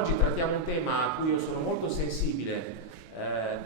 Oggi trattiamo un tema a cui io sono molto sensibile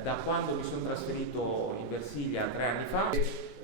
da quando mi sono trasferito in Versilia 3 anni fa.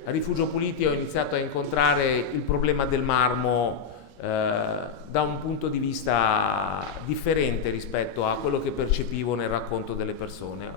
A Rifugio Puliti ho iniziato a incontrare il problema del marmo da un punto di vista differente rispetto a quello che percepivo nel racconto delle persone.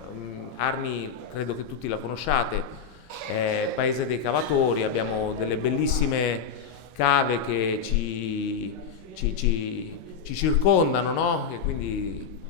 Arni, credo che tutti la conosciate, è paese dei cavatori, abbiamo delle bellissime cave che ci circondano, no? E quindi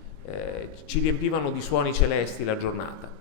ci riempivano di suoni celesti la giornata.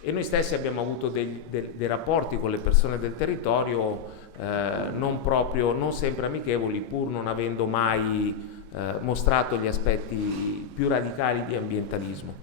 E noi stessi abbiamo avuto dei rapporti con le persone del territorio non sempre amichevoli, pur non avendo mai mostrato gli aspetti più radicali di ambientalismo.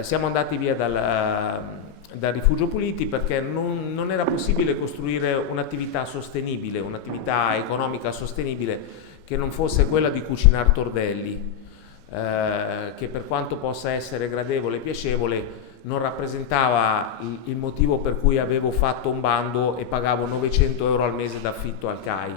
Siamo andati via dal Rifugio Puliti perché non era possibile costruire un'attività sostenibile, un'attività economica sostenibile che non fosse quella di cucinare tordelli, che per quanto possa essere gradevole e piacevole non rappresentava il motivo per cui avevo fatto un bando e pagavo 900 euro al mese d'affitto al CAI.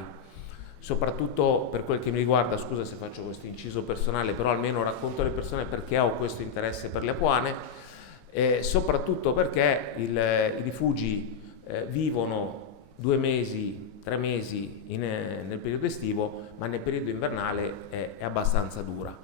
Soprattutto per quel che mi riguarda, scusa se faccio questo inciso personale, però almeno racconto alle persone perché ho questo interesse per le apuane, soprattutto perché i rifugi vivono 2 mesi, 3 mesi nel periodo estivo, ma nel periodo invernale è abbastanza dura.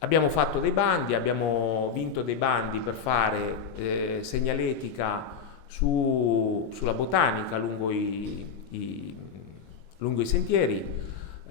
Abbiamo fatto dei bandi, abbiamo vinto dei bandi per fare segnaletica sulla botanica lungo i sentieri,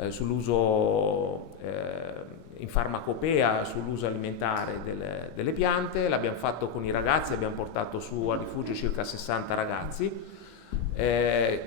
sull'uso in farmacopea, sull'uso alimentare delle piante. L'abbiamo fatto con i ragazzi, abbiamo portato su al rifugio circa 60 ragazzi.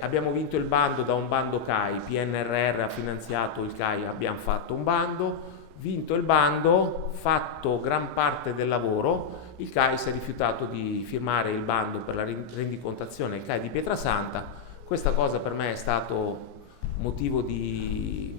Abbiamo vinto il bando da un bando CAI, PNRR ha finanziato il CAI, abbiamo fatto un bando, vinto il bando, fatto gran parte del lavoro, il CAI si è rifiutato di firmare il bando per la rendicontazione al CAI di Pietrasanta. Questa cosa per me è stato motivo di,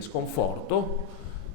sconforto,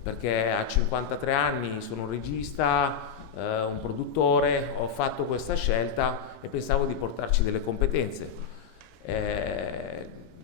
perché a 53 anni sono un regista, un produttore, ho fatto questa scelta e pensavo di portarci delle competenze.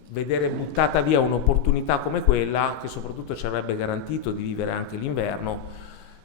Vedere buttata via un'opportunità come quella, che soprattutto ci avrebbe garantito di vivere anche l'inverno,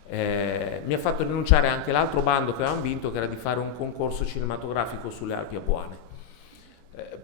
mi ha fatto rinunciare anche l'altro bando che avevamo vinto, che era di fare un concorso cinematografico sulle Alpi Apuane,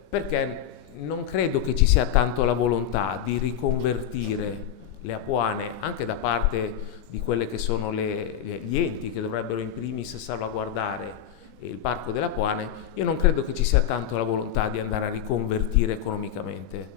perché non credo che ci sia tanto la volontà di riconvertire le apuane anche da parte di quelle che sono gli enti che dovrebbero in primis salvaguardare il Parco delle Apuane. Io non credo che ci sia tanto la volontà di andare a riconvertire economicamente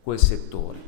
quel settore.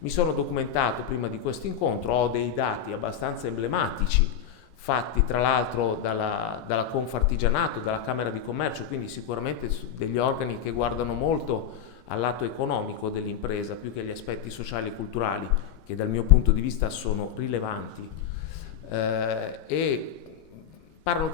Mi sono documentato prima di questo incontro, ho dei dati abbastanza emblematici fatti tra l'altro dalla Confartigianato, dalla Camera di Commercio, quindi sicuramente degli organi che guardano molto al lato economico dell'impresa più che agli aspetti sociali e culturali, che dal mio punto di vista sono rilevanti, e danno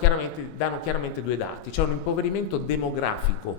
chiaramente 2 dati. C'è un impoverimento demografico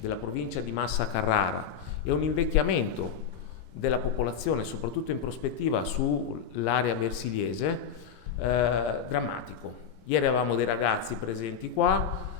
della provincia di Massa Carrara e un invecchiamento della popolazione, soprattutto in prospettiva sull'area versiliese, drammatico. Ieri avevamo dei ragazzi presenti qua.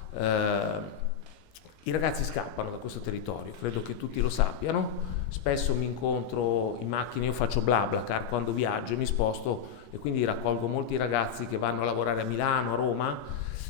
I ragazzi scappano da questo territorio, credo che tutti lo sappiano. Spesso mi incontro in macchina, io faccio BlaBlaCar quando viaggio e mi sposto, e quindi raccolgo molti ragazzi che vanno a lavorare a Milano, a Roma,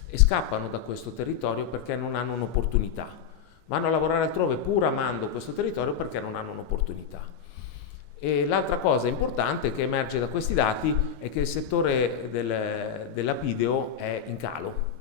e scappano da questo territorio perché non hanno un'opportunità. Vanno a lavorare altrove pur amando questo territorio perché non hanno un'opportunità. E l'altra cosa importante che emerge da questi dati è che il settore dell'apideo è in calo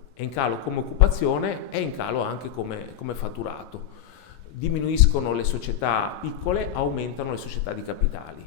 come occupazione, è in calo anche come fatturato. Diminuiscono le società piccole, aumentano le società di capitali.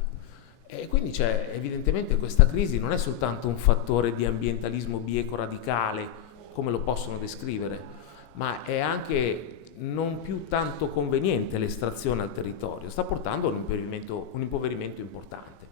E quindi evidentemente questa crisi non è soltanto un fattore di ambientalismo bieco radicale, come lo possono descrivere, ma è anche non più tanto conveniente l'estrazione al territorio, sta portando a un impoverimento importante.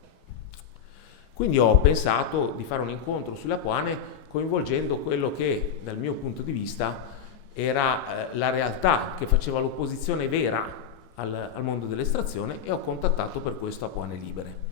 Quindi ho pensato di fare un incontro sulle apuane coinvolgendo quello che dal mio punto di vista era la realtà che faceva l'opposizione vera al mondo dell'estrazione, e ho contattato per questo Apuane Libere.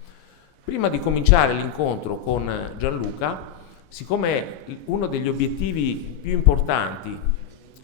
Prima di cominciare l'incontro con Gianluca, siccome uno degli obiettivi più importanti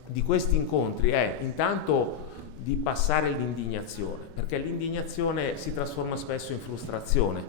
di questi incontri è intanto di passare l'indignazione, perché l'indignazione si trasforma spesso in frustrazione.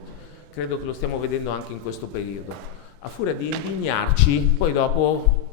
Credo che lo stiamo vedendo anche in questo periodo. A furia di indignarci, poi dopo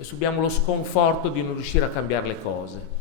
subiamo lo sconforto di non riuscire a cambiare le cose.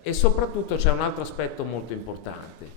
E soprattutto c'è un altro aspetto molto importante.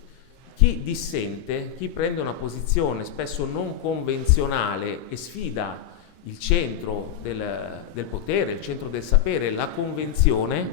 Chi dissente, chi prende una posizione spesso non convenzionale e sfida il centro del potere, il centro del sapere, la convenzione,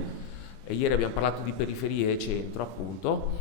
e ieri abbiamo parlato di periferie e centro appunto,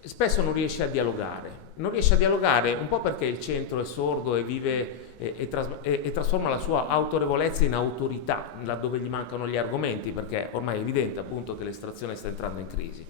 spesso non riesce a dialogare. Non riesce a dialogare un po' perché il centro è sordo e vive e trasforma la sua autorevolezza in autorità laddove gli mancano gli argomenti, perché ormai è evidente appunto che l'estrazione sta entrando in crisi.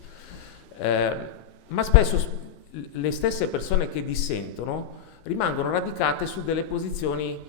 Ma spesso le stesse persone che dissentono rimangono radicate su delle posizioni,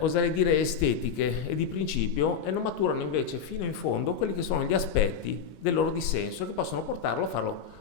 oserei dire, estetiche e di principio, e non maturano invece fino in fondo quelli che sono gli aspetti del loro dissenso che possono portarlo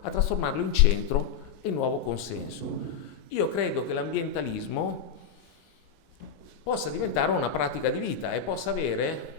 a trasformarlo in centro e nuovo consenso. Io credo che l'ambientalismo possa diventare una pratica di vita e possa avere,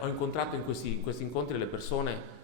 ho incontrato in questi incontri le persone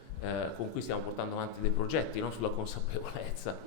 con cui stiamo portando avanti dei progetti, no? Sulla consapevolezza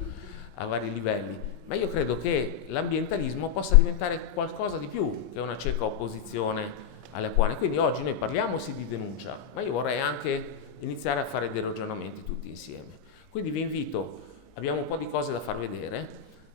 a vari livelli, ma io credo che l'ambientalismo possa diventare qualcosa di più che una cieca opposizione alle buone. Quindi oggi noi parliamo sì di denuncia, ma io vorrei anche iniziare a fare dei ragionamenti tutti insieme. Quindi vi invito, abbiamo un po' di cose da far vedere,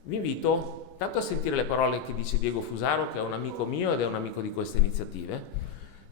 vi invito tanto a sentire le parole che dice Diego Fusaro, che è un amico mio ed è un amico di queste iniziative,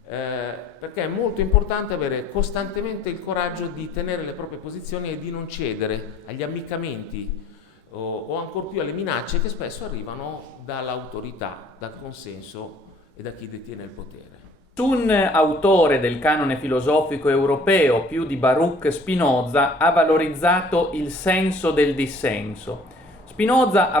perché è molto importante avere costantemente il coraggio di tenere le proprie posizioni e di non cedere agli ammiccamenti o ancor più alle minacce che spesso arrivano dall'autorità, dal consenso e da chi detiene il potere. Nessun autore del canone filosofico europeo più di Baruch Spinoza ha valorizzato il senso del dissenso. Spinoza ha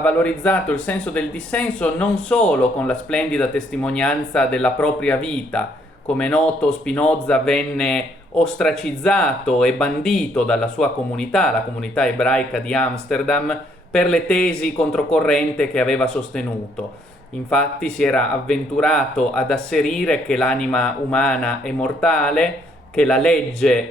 valorizzato il senso del dissenso non solo con la splendida testimonianza della propria vita. Come è noto, Spinoza venne ostracizzato e bandito dalla sua comunità, la comunità ebraica di Amsterdam, per le tesi controcorrente che aveva sostenuto. Infatti si era avventurato ad asserire che l'anima umana è mortale, che la legge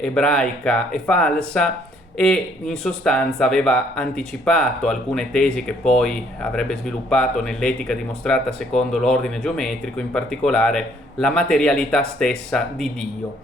ebraica è falsa, e in sostanza aveva anticipato alcune tesi che poi avrebbe sviluppato nell'etica dimostrata secondo l'ordine geometrico, in particolare la materialità stessa di Dio.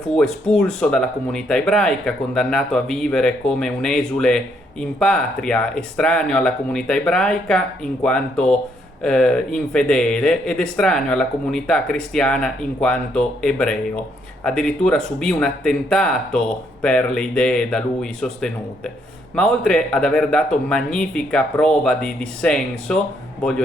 Fu espulso dalla comunità ebraica, condannato a vivere come un esule in patria, estraneo alla comunità ebraica in quanto infedele ed estraneo alla comunità cristiana in quanto ebreo. Addirittura subì un attentato per le idee da lui sostenute. Ma oltre ad aver dato magnifica prova di dissenso, voglio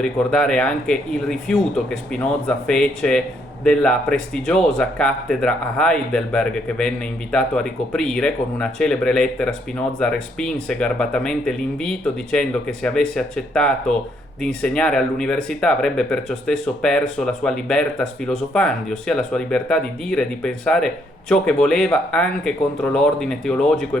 ricordare anche il rifiuto che Spinoza fece della prestigiosa cattedra a Heidelberg che venne invitato a ricoprire. Con una celebre lettera Spinoza respinse garbatamente l'invito, dicendo che se avesse accettato di insegnare all'università avrebbe perciò stesso perso la sua libertas filosofandi, ossia la sua libertà di dire e di pensare ciò che voleva anche contro l'ordine teologico e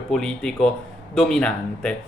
politico dominante.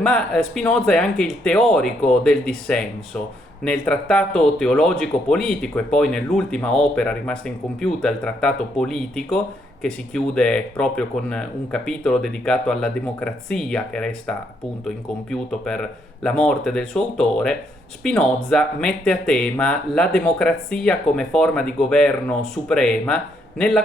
Ma Spinoza è anche il teorico del dissenso. Nel trattato teologico politico e poi nell'ultima opera rimasta incompiuta, il trattato politico, che si chiude proprio con un capitolo dedicato alla democrazia, che resta appunto incompiuto per la morte del suo autore, Spinoza mette a tema la democrazia come forma di governo suprema, nella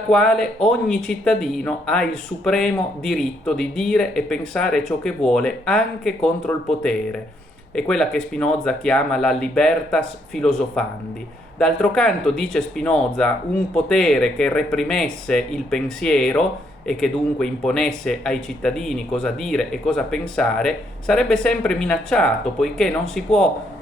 quale ogni cittadino ha il supremo diritto di dire e pensare ciò che vuole anche contro il potere. È quella che Spinoza chiama la libertas filosofandi. D'altro canto, dice Spinoza, un potere che reprimesse il pensiero e che dunque imponesse ai cittadini cosa dire e cosa pensare sarebbe sempre minacciato, poiché non si può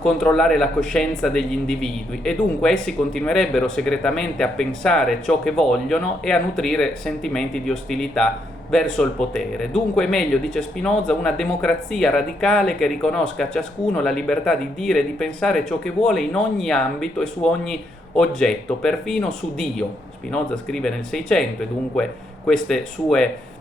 controllare la coscienza degli individui e dunque essi continuerebbero segretamente a pensare ciò che vogliono e a nutrire sentimenti di ostilità verso il potere. Dunque è meglio, dice Spinoza, una democrazia radicale che riconosca a ciascuno la libertà di dire e di pensare ciò che vuole in ogni ambito e su ogni oggetto, perfino su Dio. Spinoza scrive nel 600 e dunque queste sue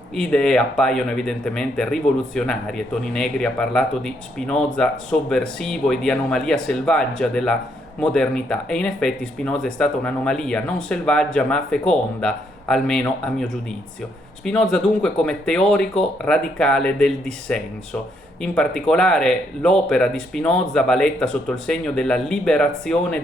idee appaiono evidentemente rivoluzionarie. Toni Negri ha parlato di Spinoza sovversivo e di anomalia selvaggia della modernità e in effetti Spinoza è stata un'anomalia non selvaggia ma feconda. almeno a mio giudizio. Spinoza dunque come teorico radicale del dissenso. In particolare l'opera di Spinoza va letta sotto il segno della liberazione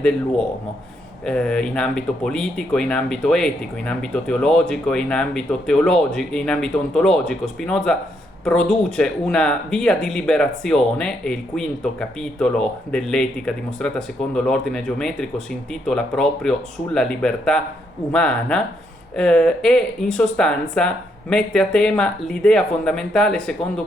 dell'uomo, in ambito politico, in ambito etico, in ambito teologico, in ambito ontologico. Spinoza produce una via di liberazione, e il quinto capitolo dell'Etica dimostrata secondo l'ordine geometrico si intitola proprio sulla libertà umana, e in sostanza mette a tema l'idea fondamentale secondo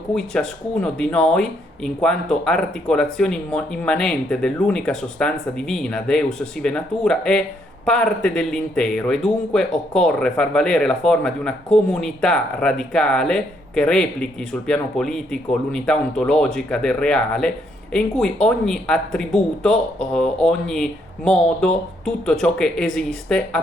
cui ciascuno di noi, in quanto articolazione immanente dell'unica sostanza divina, Deus sive natura, è parte dell'intero e dunque occorre far valere la forma di una comunità radicale che replichi sul piano politico l'unità ontologica del reale e in cui ogni attributo, ogni modo, tutto ciò che esiste ha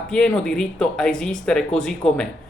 pieno diritto a esistere così com'è.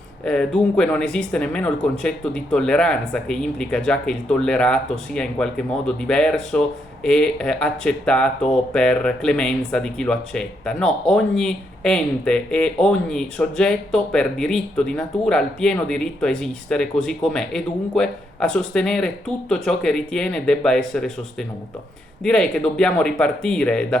Dunque non esiste nemmeno il concetto di tolleranza, che implica già che il tollerato sia in qualche modo diverso e accettato per clemenza di chi lo accetta. No, ogni ente e ogni soggetto per diritto di natura ha il pieno diritto a esistere così com'è e dunque a sostenere tutto ciò che ritiene debba essere sostenuto. Direi che dobbiamo ripartire da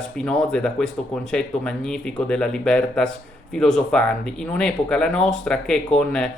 Spinoza e da questo concetto magnifico della libertas filosofandi, in un'epoca la nostra che con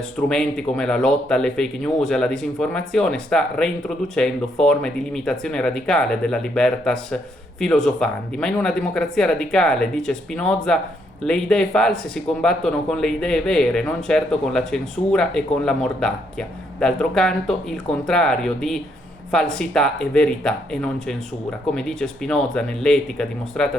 strumenti come la lotta alle fake news e alla disinformazione sta reintroducendo forme di limitazione radicale della libertas filosofandi. Ma in una democrazia radicale, dice Spinoza, le idee false si combattono con le idee vere, non certo con la censura e con la mordacchia. D'altro canto, il contrario di falsità è verità e non censura. Come dice Spinoza nell'Etica dimostrata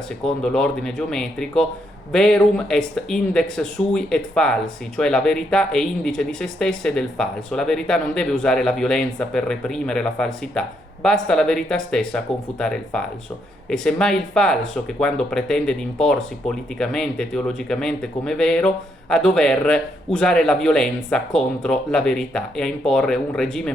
secondo l'ordine geometrico, verum est index sui et falsi, cioè la verità è indice di se stessa e del falso. La verità non deve usare la violenza per reprimere la falsità, basta la verità stessa a confutare il falso. E semmai il falso, che quando pretende di imporsi politicamente e teologicamente come vero, a dover usare la violenza contro la verità e a imporre un regime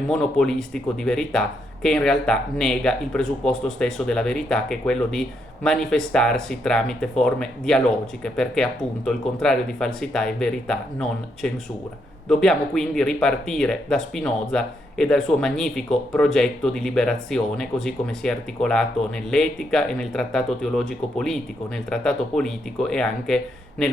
monopolistico di verità che in realtà nega il presupposto stesso della verità, che è quello di manifestarsi tramite forme dialogiche, perché appunto il contrario di falsità è verità, non censura. Dobbiamo quindi ripartire da Spinoza e dal suo magnifico progetto di liberazione, così come si è articolato nell'Etica e nel Trattato teologico politico, nel Trattato politico e anche nel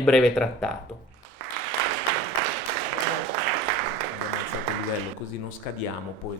Breve Trattato. Così non scadiamo poi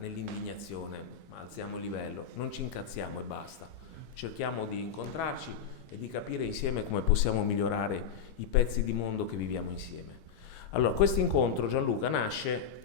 nell'indignazione, ma alziamo il livello, non ci incazziamo e basta. Cerchiamo di incontrarci e di capire insieme come possiamo migliorare i pezzi di mondo che viviamo insieme. Allora, questo incontro, Gianluca, nasce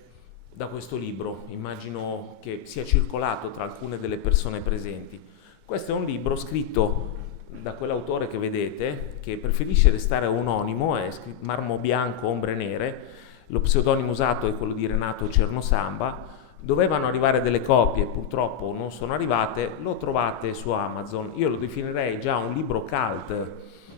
da questo libro, immagino che sia circolato tra alcune delle persone presenti. Questo è un libro scritto da quell'autore che vedete, che preferisce restare anonimo, è scritto marmo bianco, ombre nere. Lo pseudonimo usato è quello di Renato Cernosamba. Dovevano arrivare delle copie, purtroppo non sono arrivate, lo trovate su Amazon. Io lo definirei già un libro cult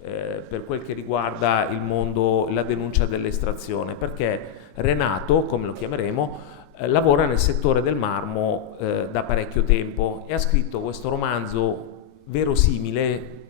per quel che riguarda il mondo, la denuncia dell'estrazione, perché Renato, come lo chiameremo, lavora nel settore del marmo da parecchio tempo e ha scritto questo romanzo verosimile,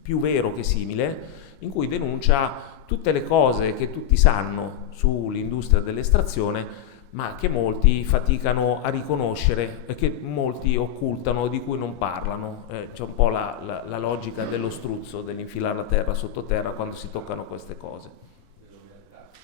più vero che simile, in cui denuncia tutte le cose che tutti sanno sull'industria dell'estrazione, ma che molti faticano a riconoscere e che molti occultano, di cui non parlano. C'è un po' la logica dello struzzo, dell'infilare la terra sottoterra quando si toccano queste cose.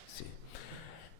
Sì.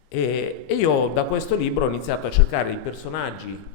E io da questo libro ho iniziato a cercare i personaggi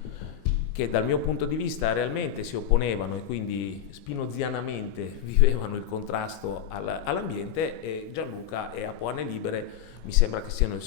che dal mio punto di vista realmente si opponevano e quindi spinozianamente vivevano il contrasto all'ambiente, e Gianluca e Apuane Libere mi sembra che siano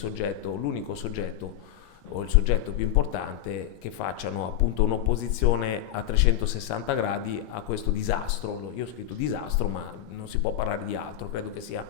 l'unico soggetto o il soggetto più importante che facciano appunto un'opposizione a 360 gradi a questo disastro. Io ho scritto disastro, ma non si può parlare di altro, credo che sia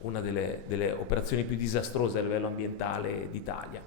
una delle operazioni più disastrose a livello ambientale d'Italia.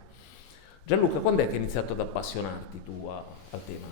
Gianluca, quando è che hai iniziato ad appassionarti tu al tema?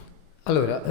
Allora,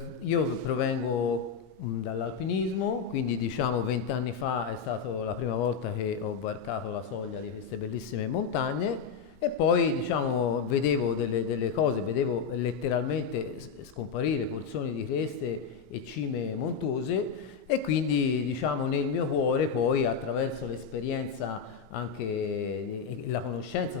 io provengo dall'alpinismo, quindi diciamo 20 anni fa è stata la prima volta che ho varcato la soglia di queste bellissime montagne e poi diciamo vedevo delle cose, vedevo letteralmente scomparire porzioni di creste e cime montuose e quindi diciamo nel mio cuore poi attraverso l'esperienza anche la conoscenza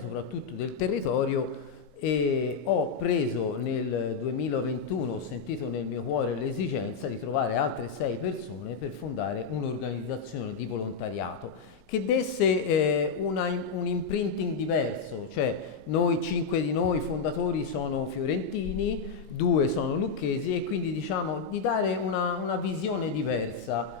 soprattutto del territorio e ho preso nel 2021, ho sentito nel mio cuore l'esigenza di trovare altre 6 persone per fondare un'organizzazione di volontariato che desse un imprinting diverso, cioè noi 5 di noi fondatori sono fiorentini, 2 sono lucchesi e quindi diciamo di dare una visione diversa,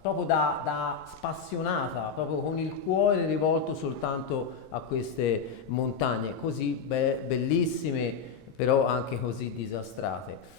proprio da spassionata, proprio con il cuore rivolto soltanto a queste montagne così bellissime, però anche così disastrate.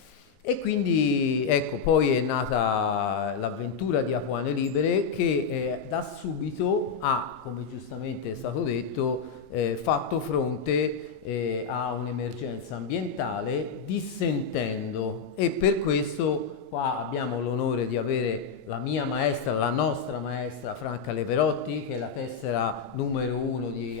E quindi ecco, poi è nata l'avventura di Acquane Libere che da subito ha, come giustamente è stato detto, fatto fronte a un'emergenza ambientale dissentendo e per questo qua abbiamo l'onore di avere la mia maestra, la nostra maestra Franca Leverotti, che è la tessera numero 1 di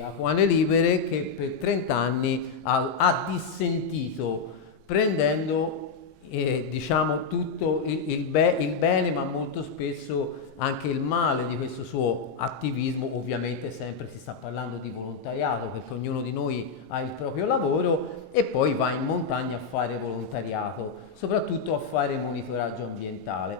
Acquane Libere, che per 30 anni ha dissentito prendendo diciamo tutto il bene ma molto spesso anche il male di questo suo attivismo. Ovviamente sempre si sta parlando di volontariato perché ognuno di noi ha il proprio lavoro e poi va in montagna a fare volontariato, soprattutto a fare monitoraggio ambientale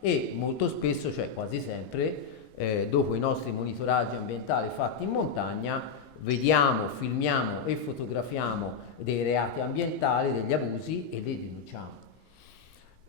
e molto spesso, cioè quasi sempre, dopo i nostri monitoraggi ambientali fatti in montagna vediamo, filmiamo e fotografiamo dei reati ambientali, degli abusi e li denunciamo.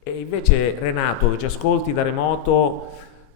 E invece Renato, che ci ascolti da remoto,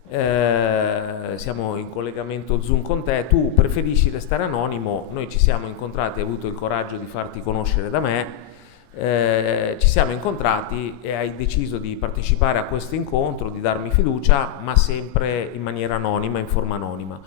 siamo in collegamento Zoom con te, tu preferisci restare anonimo, noi ci siamo incontrati, hai avuto il coraggio di farti conoscere da me, ci siamo incontrati e hai deciso di partecipare a questo incontro, di darmi fiducia, ma sempre in maniera anonima, in forma anonima.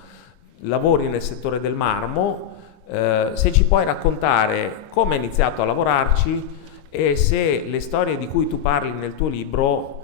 Lavori nel settore del marmo, se ci puoi raccontare come hai iniziato a lavorarci, e se le storie di cui tu parli nel tuo libro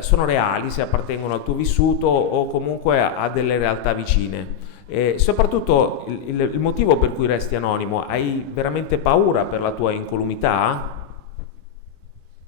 sono reali, se appartengono al tuo vissuto o comunque a delle realtà vicine. E soprattutto il motivo per cui resti anonimo, hai veramente paura per la tua incolumità?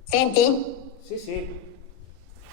Senti? Sì.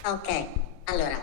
Ok, allora,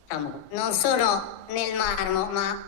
diciamo, non sono nel marmo, ma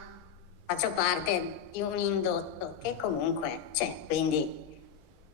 faccio parte di un indotto che comunque c'è, quindi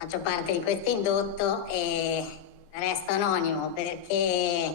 faccio parte di questo indotto e resto anonimo perché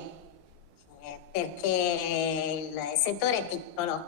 il settore è piccolo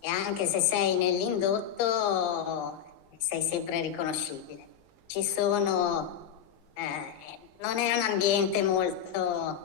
e anche se sei nell'indotto sei sempre riconoscibile. Ci sono, non è un ambiente molto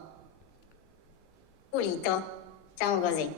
pulito, diciamo così.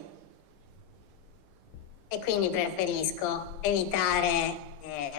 E quindi preferisco evitare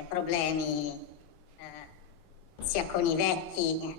problemi sia con i vecchi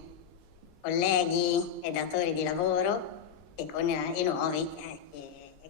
colleghi e datori di lavoro che con i nuovi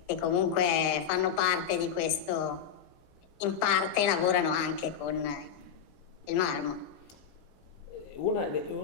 che comunque fanno parte di questo, in parte lavorano anche con il marmo.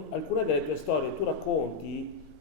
Alcune delle tue storie tu racconti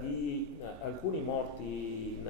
di alcuni morti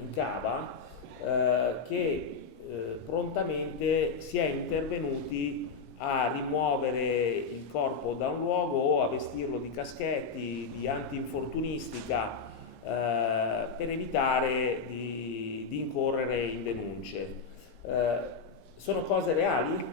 in cava che prontamente si è intervenuti a rimuovere il corpo da un luogo o a vestirlo di caschetti, di antinfortunistica per evitare di incorrere in denunce. Sono cose reali?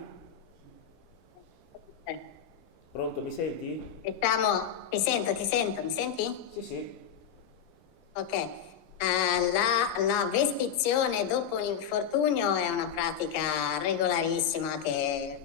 Pronto, mi senti? Ti sento, mi senti? Sì. Ok. La vestizione dopo l'infortunio è una pratica regolarissima che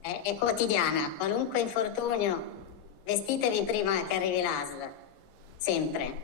è quotidiana. Qualunque infortunio, vestitevi prima che arrivi l'ASL, sempre,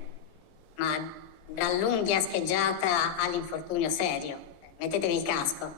ma dall'unghia scheggiata all'infortunio serio. Mettetevi il casco,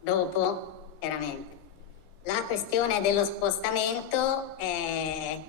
dopo, chiaramente. La questione dello spostamento è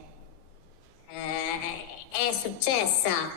successa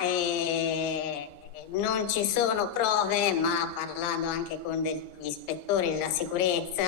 e non ci sono prove, ma parlando anche con degli ispettori della sicurezza,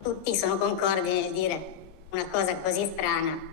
tutti sono concordi nel dire una cosa così strana.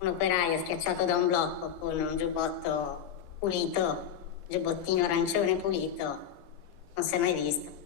Un operaio schiacciato da un blocco con un giubbotto pulito, giubbottino arancione pulito, non si è mai visto.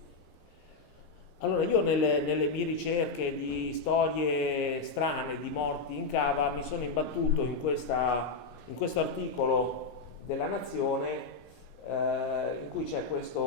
Allora, io nelle mie ricerche di storie strane di morti in cava mi sono imbattuto in questa in questo articolo della Nazione in cui c'è questo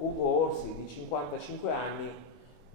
Ugo Orsi di 55 anni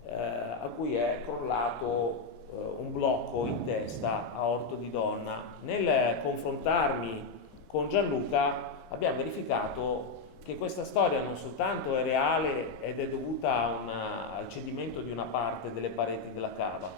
a cui è crollato un blocco in testa a Orto di Donna. Nel confrontarmi con Gianluca abbiamo verificato che questa storia non soltanto è reale ed è dovuta al cedimento di una parte delle pareti della cava,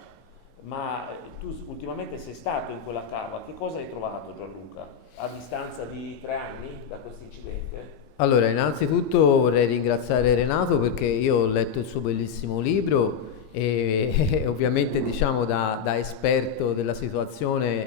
ma tu ultimamente sei stato in quella cava. Che cosa hai trovato, Gianluca, a distanza di 3 anni da questo incidente? Allora, innanzitutto vorrei ringraziare Renato perché io ho letto il suo bellissimo libro e ovviamente diciamo da esperto della situazione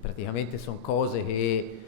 praticamente sono cose che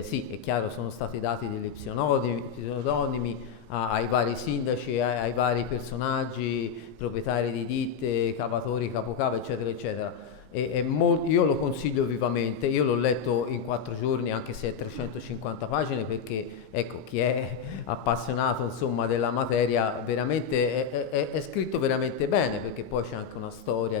sì, è chiaro, sono stati dati degli pseudonimi ai vari sindaci, ai vari personaggi, proprietari di ditte, cavatori, capocava, eccetera, eccetera. Io lo consiglio vivamente, io l'ho letto in 4 giorni anche se è 350 pagine perché ecco, chi è appassionato insomma della materia veramente è scritto veramente bene, perché poi c'è anche una storia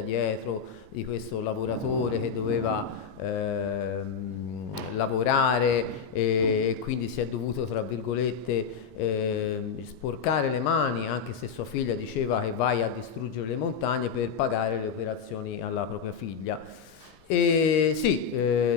dietro di questo lavoratore che doveva lavorare e quindi si è dovuto tra virgolette sporcare le mani, anche se sua figlia diceva che vai a distruggere le montagne per pagare le operazioni alla propria figlia. E sì,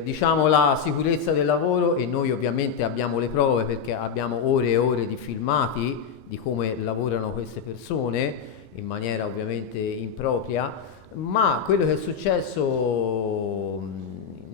diciamo la sicurezza del lavoro, e noi ovviamente abbiamo le prove perché abbiamo ore e ore di filmati di come lavorano queste persone in maniera ovviamente impropria, ma quello che è successo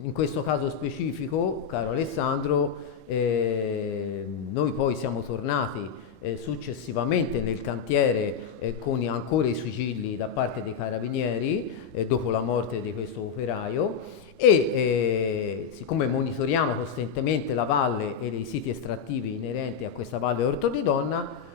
in questo caso specifico, caro Alessandro, noi poi siamo tornati successivamente nel cantiere con ancora i sigilli da parte dei carabinieri dopo la morte di questo operaio e siccome monitoriamo costantemente la valle e i siti estrattivi inerenti a questa valle Orto di Donna,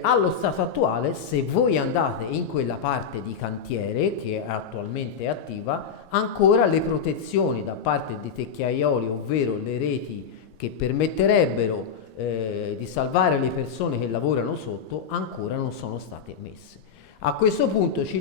allo stato attuale, se voi andate in quella parte di cantiere che attualmente è attiva, ancora le protezioni da parte dei tecchiaioli, ovvero le reti che permetterebbero di salvare le persone che lavorano sotto, ancora non sono state messe. A questo punto ci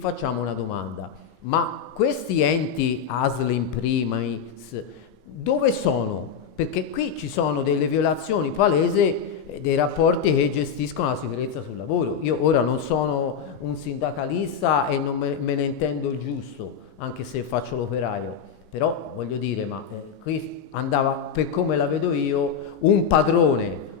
facciamo una domanda: ma questi enti ASL in primis dove sono? Perché qui ci sono delle violazioni palesi dei rapporti che gestiscono la sicurezza sul lavoro. Io ora non sono un sindacalista e non me ne intendo il giusto, anche se faccio l'operaio, però voglio dire, ma qui andava, per come la vedo io, un padrone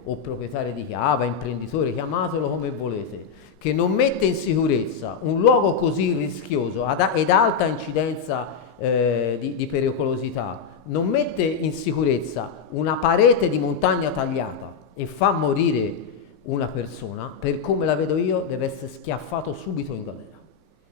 o proprietario di cava, imprenditore, chiamatelo come volete, che non mette in sicurezza un luogo così rischioso ed alta incidenza di pericolosità, non mette in sicurezza una parete di montagna tagliata e fa morire una persona, per come la vedo io, deve essere schiaffato subito in galera.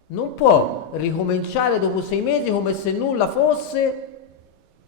Non può ricominciare dopo 6 mesi come se nulla fosse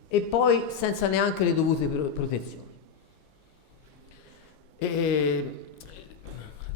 e poi senza neanche le dovute protezioni.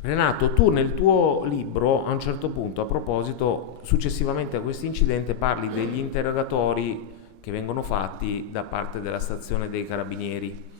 Renato, tu nel tuo libro a un certo punto, a proposito, successivamente a questo incidente, parli degli interrogatori che vengono fatti da parte della stazione dei carabinieri.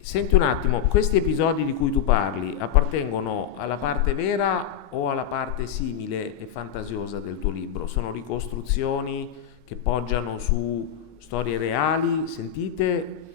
Senti un attimo, questi episodi di cui tu parli appartengono alla parte vera o alla parte simile e fantasiosa del tuo libro? Sono ricostruzioni che poggiano su storie reali, sentite?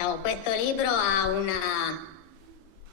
No, questo libro ha una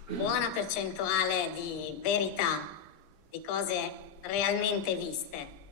buona percentuale di verità, di cose realmente viste.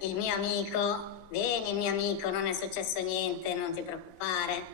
Il mio amico, vieni mio amico, non è successo niente, non ti preoccupare,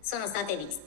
sono state viste.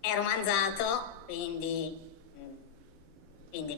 È romanzato, quindi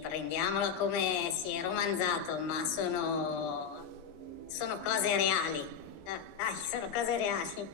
prendiamolo come si è romanzato, ma sono cose reali. Dai, sono cose reali.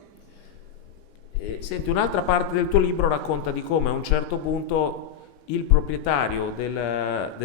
Senti, un'altra parte del tuo libro racconta di come a un certo punto il proprietario della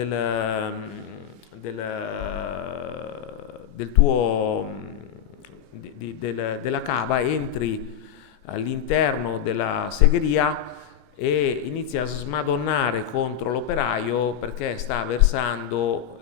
cava entri all'interno della segheria e inizia a smadonnare contro l'operaio perché sta versando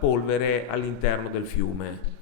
polvere all'interno del fiume.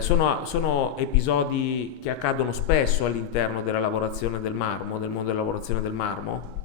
Sono episodi che accadono spesso all'interno della lavorazione del marmo, del mondo della lavorazione del marmo?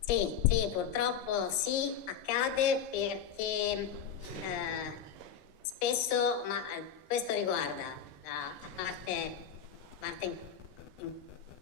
Sì, purtroppo sì, accade perché spesso, ma questo riguarda la parte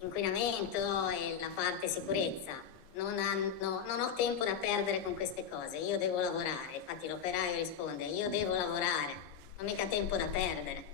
inquinamento e la parte sicurezza. Non ho tempo da perdere con queste cose, io devo lavorare. Infatti l'operaio risponde: io devo lavorare, non ho mica tempo da perdere.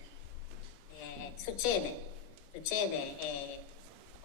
Succede.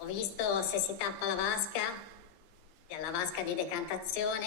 Ho visto se si tappa la vasca di decantazione,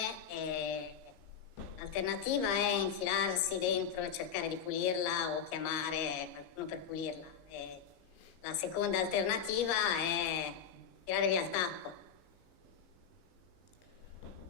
l'alternativa è infilarsi dentro e cercare di pulirla o chiamare qualcuno per pulirla. La seconda alternativa è tirare via il tappo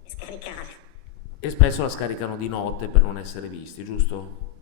e scaricare. E spesso la scaricano di notte per non essere visti, giusto?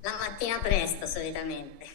La mattina presto solitamente,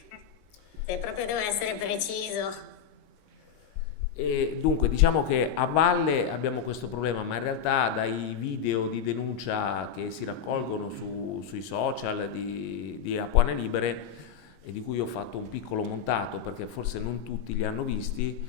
se proprio devo essere preciso. E dunque diciamo che a valle abbiamo questo problema, ma in realtà dai video di denuncia che si raccolgono sui social di Apuane Libere, e di cui ho fatto un piccolo montato perché forse non tutti li hanno visti,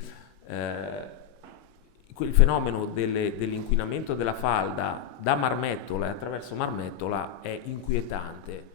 il fenomeno dell'inquinamento della falda da Marmettola e attraverso Marmettola è inquietante.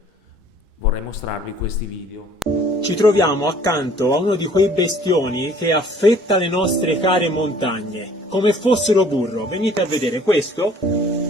Vorrei mostrarvi questi video. Ci troviamo accanto a uno di quei bestioni che affetta le nostre care montagne, come fossero burro. Venite a vedere, questo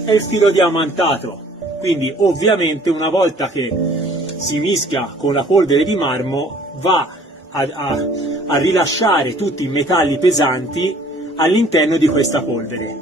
è il filo diamantato, quindi ovviamente una volta che si mischia con la polvere di marmo va a rilasciare tutti i metalli pesanti all'interno di questa polvere.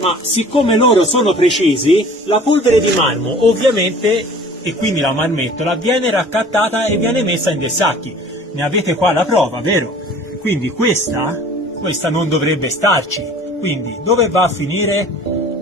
Ma siccome loro sono precisi, la polvere di marmo ovviamente, e quindi la marmettola, viene raccattata e viene messa in dei sacchi. Ne avete qua la prova, vero? Quindi questa non dovrebbe starci. Quindi dove va a finire?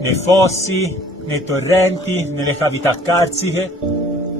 Nei fossi, nei torrenti, nelle cavità carsiche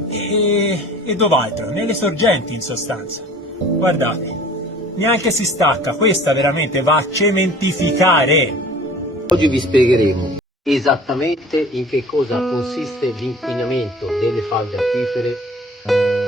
e dov'altro? Nelle sorgenti in sostanza. Guardate, neanche si stacca, questa veramente va a cementificare. Oggi vi spiegheremo esattamente in che cosa consiste l'inquinamento delle falde acquifere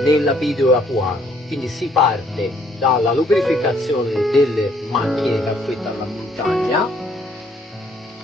nel lapido apuano. Quindi si parte dalla lubrificazione delle macchine che affettano la montagna,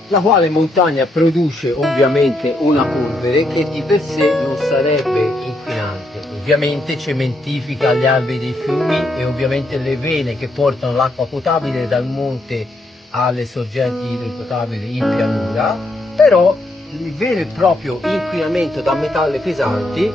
la quale montagna produce ovviamente una polvere che di per sé non sarebbe inquinante, ovviamente cementifica gli alvei dei fiumi e ovviamente le vene che portano l'acqua potabile dal monte alle sorgenti idropotabili in pianura. Però il vero e proprio inquinamento da metalli pesanti,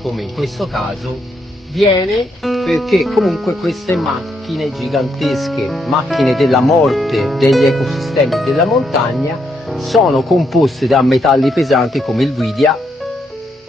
come in questo caso, viene perché comunque queste macchine gigantesche, macchine della morte degli ecosistemi della montagna, sono composte da metalli pesanti come il vidia,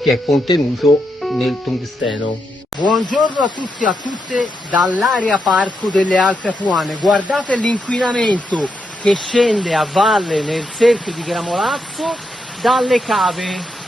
che è contenuto nel tungsteno. Buongiorno a tutti e a tutte dall'area parco delle Alpi Apuane. Guardate l'inquinamento che scende a valle nel cerchio di Gramolazzo dalle cave.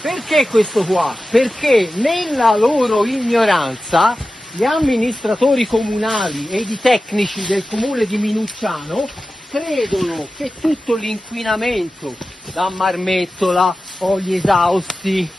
Perché questo qua? Perché nella loro ignoranza gli amministratori comunali ed i tecnici del comune di Minucciano credono che tutto l'inquinamento da marmettola, oli esausti,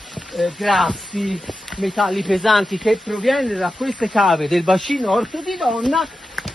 grassi, metalli pesanti che proviene da queste cave del bacino Orto di Donna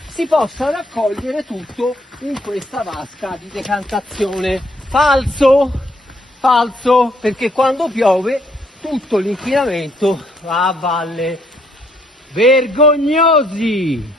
si possa raccogliere tutto in questa vasca di decantazione. Falso! Falso, perché quando piove tutto l'inquinamento va a valle. Vergognosi!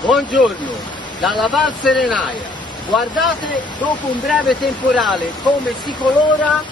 Buongiorno, dalla Val Serenaia. Guardate dopo un breve temporale come si colora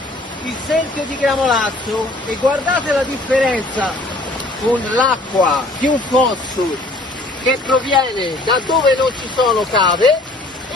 il cerchio di Gramolazzo e guardate la differenza con l'acqua di un fosso che proviene da dove non ci sono cave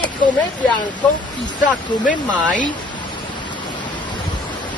e come bianco, chissà come mai,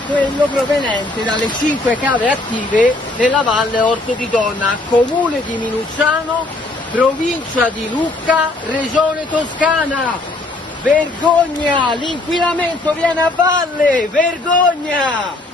quello proveniente dalle 5 cave attive della Valle Orto di Donna, comune di Minucciano, provincia di Lucca, regione Toscana. Vergogna! L'inquinamento viene a valle! Vergogna!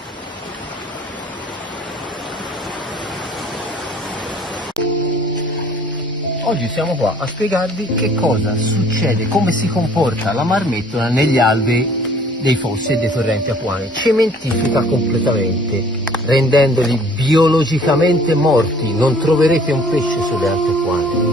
Oggi siamo qua a spiegarvi che cosa succede, come si comporta la marmettola negli alvei dei fossi e dei torrenti apuani. Cementifica completamente, rendendoli biologicamente morti. Non troverete un pesce sulle Alpi Apuane.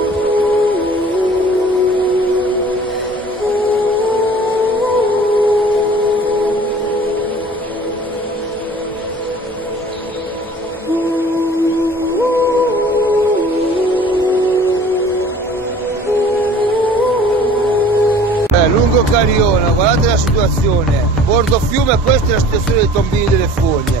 Lungo Cariona, guardate la situazione, bordo fiume, questa è la situazione dei tombini delle fogne.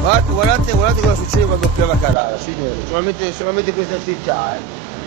Guardate cosa succede quando piove a Carrara, signori, solamente questa città.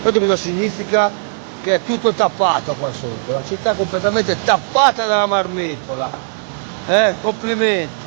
Questo cosa significa? Che è tutto tappato qua sotto, la città è completamente tappata dalla marmettola. Complimenti.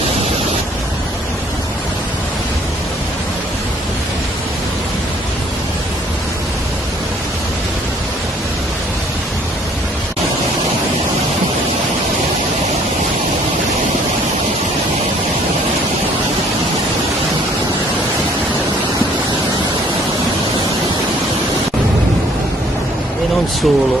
E non solo,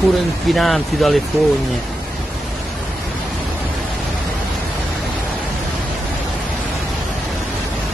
pure inquinanti dalle fogne.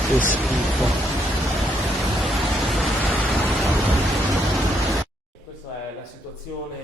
Che schifo. Questa è la situazione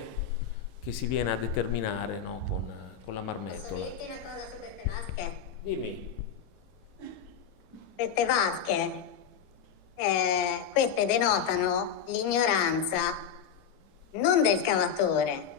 che si viene a determinare, no, con la marmettola. Posso dirti una cosa su queste vasche? Dimmi. Queste vasche, queste denotano l'ignoranza non del cavatore.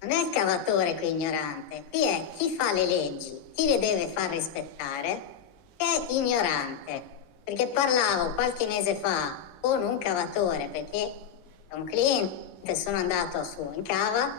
Non è il cavatore qui ignorante, qui è chi fa le leggi, chi le deve far rispettare, che è ignorante. Perché parlavo qualche mese fa con un cavatore, perché è un cliente, sono andato su in cava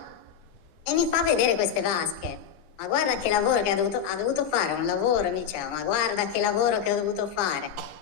e mi fa vedere queste vasche. Ma guarda che lavoro che ha dovuto fare, un lavoro, mi diceva, ma guarda che lavoro che ho dovuto fare.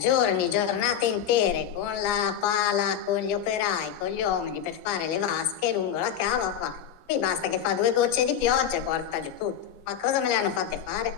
Giorni, giornate intere con la pala, con gli operai, con gli uomini per fare le vasche lungo la cava. Ma qui basta che fa 2 gocce di pioggia e porta giù tutto. Ma cosa me le hanno fatte fare?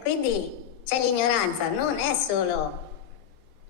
Quindi c'è l'ignoranza, non è solo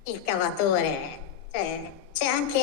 il cavatore, c'è anche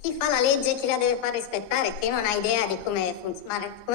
chi fa la legge e chi la deve far rispettare, che non ha idea di come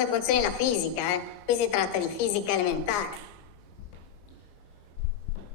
funzioni la fisica. Qui si tratta di fisica elementare.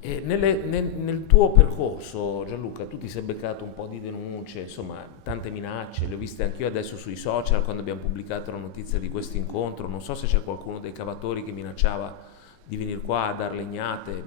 E nel tuo percorso, Gianluca, tu ti sei beccato un po' di denunce, insomma, tante minacce, le ho viste anch'io adesso sui social quando abbiamo pubblicato la notizia di questo incontro. Non so se c'è qualcuno dei cavatori che minacciava di venire qua a dar legnate.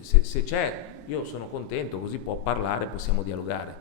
Se c'è, io sono contento, così può parlare, possiamo dialogare.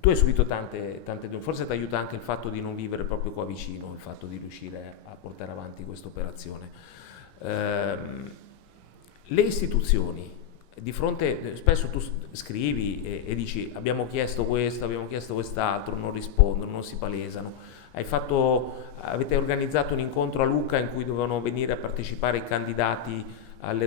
Tu hai subito tante denunce, forse ti aiuta anche il fatto di non vivere proprio qua vicino, il fatto di riuscire a portare avanti questa operazione. Le istituzioni, di fronte, spesso tu scrivi e dici abbiamo chiesto questo, abbiamo chiesto quest'altro, non rispondono, non si palesano. Avete organizzato un incontro a Lucca in cui dovevano venire a partecipare i candidati alle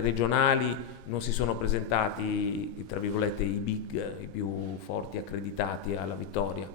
regionali, non si sono presentati, tra virgolette, i big, i più forti accreditati alla vittoria.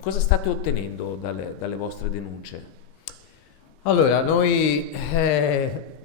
Cosa state ottenendo dalle vostre denunce? Allora, noi,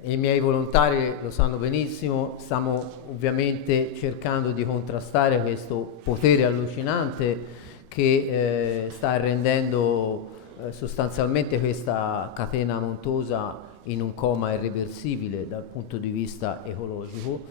i miei volontari lo sanno benissimo, stiamo ovviamente cercando di contrastare questo potere allucinante che sta rendendo sostanzialmente questa catena montuosa in un coma irreversibile dal punto di vista ecologico,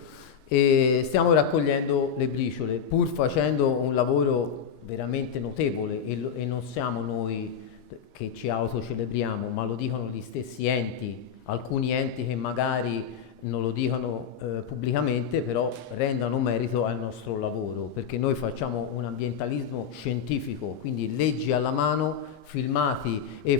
e stiamo raccogliendo le briciole, pur facendo un lavoro veramente notevole, e non siamo noi che ci autocelebriamo, ma lo dicono gli stessi enti, alcuni enti che magari non lo dicono pubblicamente, però rendano merito al nostro lavoro, perché noi facciamo un ambientalismo scientifico, quindi leggi alla mano, filmati e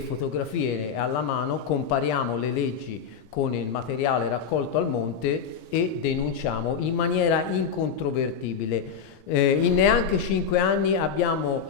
fotografie alla mano, compariamo le leggi con il materiale raccolto al monte e denunciamo in maniera incontrovertibile. In neanche 5 anni abbiamo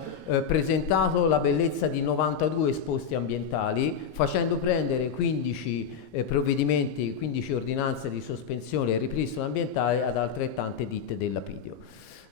presentato la bellezza di 92 esposti ambientali, facendo prendere 15 provvedimenti, 15 ordinanze di sospensione e ripristino ambientale ad altrettante ditte del Lapidio.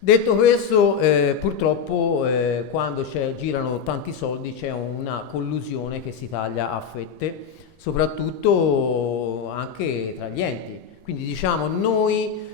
Detto questo, purtroppo quando girano tanti soldi c'è una collusione che si taglia a fette, soprattutto anche tra gli enti. Quindi diciamo noi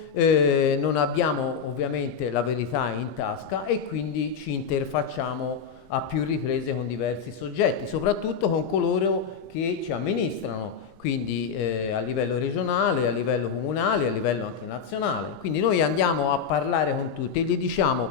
non abbiamo ovviamente la verità in tasca e quindi ci interfacciamo a più riprese con diversi soggetti, soprattutto con coloro che ci amministrano, quindi a livello regionale, a livello comunale, a livello anche nazionale. Quindi noi andiamo a parlare con tutti e gli diciamo: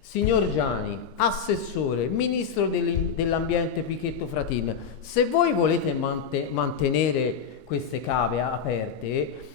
signor Giani, assessore, ministro dell'ambiente Pichetto Fratin, se voi volete mantenere queste cave aperte,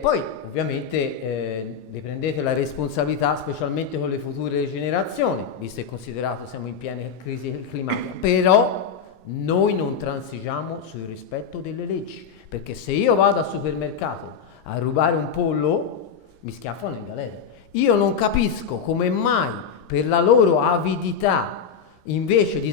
poi ovviamente ne prendete la responsabilità, specialmente con le future generazioni, visto e considerato siamo in piena crisi climatica, però noi non transigiamo sul rispetto delle leggi, perché se io vado al supermercato a rubare un pollo mi schiaffano in galera. Io non capisco come mai, per la loro avidità, invece di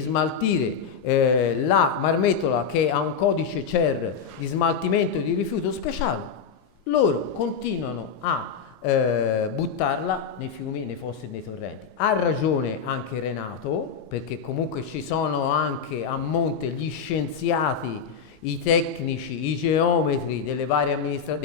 smaltire la marmettola che ha un codice CER di smaltimento di rifiuto speciale, loro continuano a buttarla nei fiumi, nei fossi e nei torrenti. Ha ragione anche Renato, perché comunque ci sono anche a monte gli scienziati, i tecnici, i geometri dei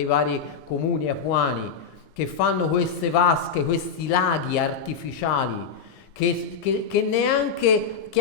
vari comuni apuani che fanno queste vasche, questi laghi artificiali che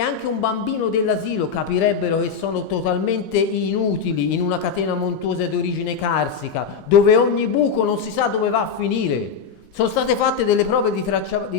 anche un bambino dell'asilo capirebbero che sono totalmente inutili in una catena montuosa di origine carsica, dove ogni buco non si sa dove va a finire. Sono state fatte delle prove di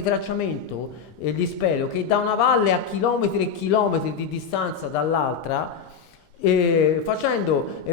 tracciamento, di speleo, che da una valle a chilometri e chilometri di distanza dall'altra,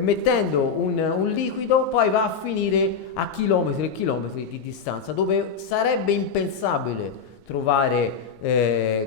mettendo un liquido, poi va a finire a chilometri e chilometri di distanza, dove sarebbe impensabile trovare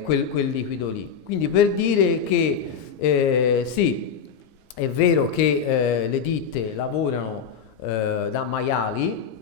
quel liquido lì. Quindi per dire che sì, è vero che le ditte lavorano da maiali,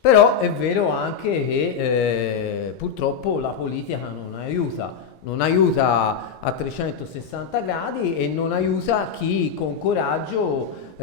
però è vero anche che purtroppo la politica non aiuta a 360 gradi e non aiuta chi con coraggio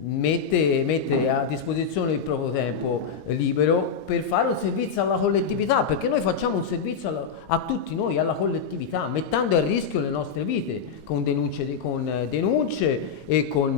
mette a disposizione il proprio tempo libero per fare un servizio alla collettività, perché noi facciamo un servizio a tutti noi, alla collettività, mettendo a rischio le nostre vite con denunce e con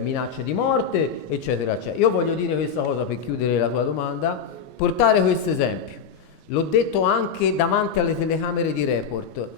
minacce di morte, eccetera, eccetera. Io voglio dire questa cosa per chiudere la tua domanda, portare questo esempio. L'ho detto anche davanti alle telecamere di Report.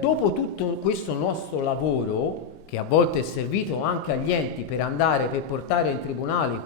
Dopo tutto questo nostro lavoro, che a volte è servito anche agli enti per portare in tribunali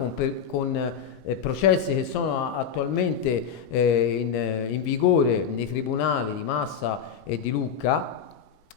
con processi che sono attualmente in vigore nei tribunali di Massa e di Lucca,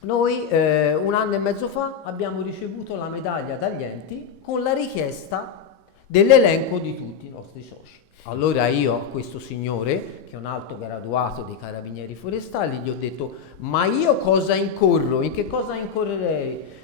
noi 1 anno e mezzo fa abbiamo ricevuto la medaglia dagli enti con la richiesta dell'elenco di tutti i nostri soci. Allora io a questo signore, che è un alto graduato dei carabinieri forestali, gli ho detto: ma io cosa incorro? In che cosa incorrerei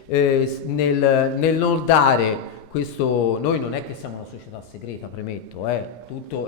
nel non dare questo? Noi non è che siamo una società segreta, premetto, tutto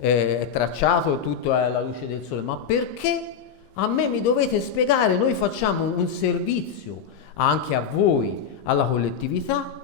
è tracciato, tutto è alla luce del sole, ma perché a me mi dovete spiegare? Noi facciamo un servizio anche a voi, alla collettività,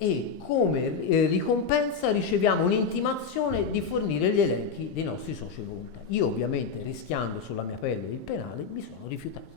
e come ricompensa riceviamo un'intimazione di fornire gli elenchi dei nostri soci volontari. Io ovviamente, rischiando sulla mia pelle il penale, mi sono rifiutato.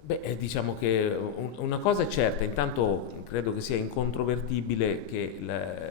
Beh, diciamo che una cosa è certa, intanto credo che sia incontrovertibile che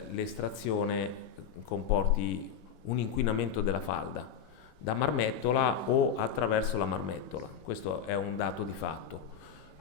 l'estrazione comporti un inquinamento della falda da marmettola o attraverso la marmettola, questo è un dato di fatto.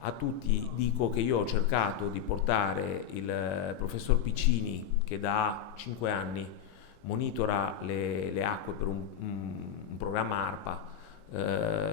A tutti dico che io ho cercato di portare il professor Piccini, che da 5 anni monitora le acque per un programma ARPA,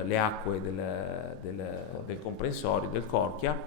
le acque del comprensorio, del Corchia,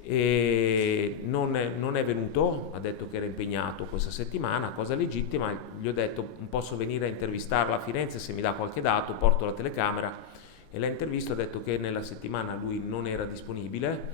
e non è venuto, ha detto che era impegnato questa settimana, cosa legittima. Gli ho detto: posso venire a intervistarla a Firenze se mi dà qualche dato, porto la telecamera. E l'ha intervistato, ha detto che nella settimana lui non era disponibile.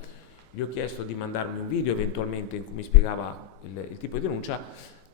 Gli ho chiesto di mandarmi un video eventualmente in cui mi spiegava il tipo di denuncia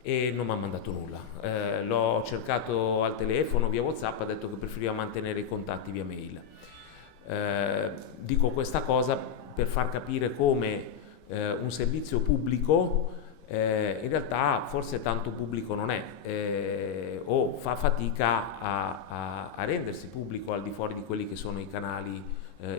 e non mi ha mandato nulla. L'ho cercato al telefono, via WhatsApp, ha detto che preferiva mantenere i contatti via mail. Dico questa cosa per far capire come un servizio pubblico in realtà forse tanto pubblico non è, o fa fatica a rendersi pubblico al di fuori di quelli che sono i canali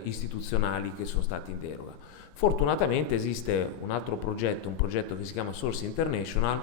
istituzionali che sono stati in deroga. Fortunatamente esiste un altro progetto, un progetto che si chiama Source International,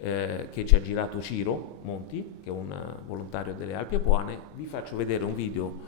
che ci ha girato Ciro Monti, che è un volontario delle Alpi Apuane. Vi faccio vedere un video,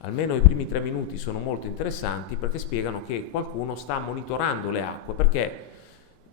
almeno i primi 3 minuti sono molto interessanti perché spiegano che qualcuno sta monitorando le acque, perché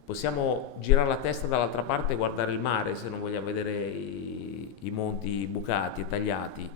possiamo girare la testa dall'altra parte e guardare il mare se non vogliamo vedere i monti bucati e tagliati.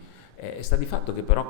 Sta di fatto che però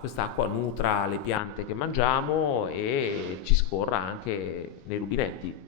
quest'acqua nutra le piante che mangiamo e ci scorra anche nei rubinetti.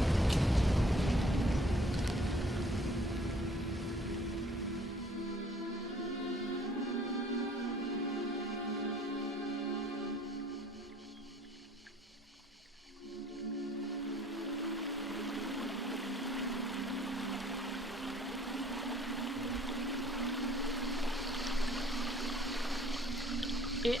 E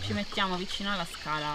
ci mettiamo vicino alla scala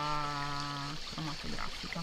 cromatografica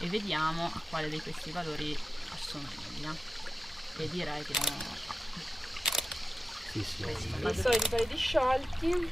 e vediamo a quale di questi valori assomiglia, e direi che abbiamo Sì, sì. Vassoi di paleti sciolti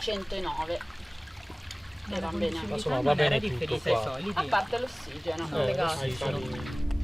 109 e va bene anche. Insomma, va bene tutto qua. A parte l'ossigeno Ai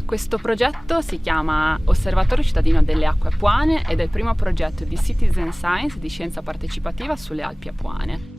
Questo progetto si chiama Osservatorio Cittadino delle Acque Apuane ed è il primo progetto di citizen science di scienza partecipativa sulle Alpi Apuane.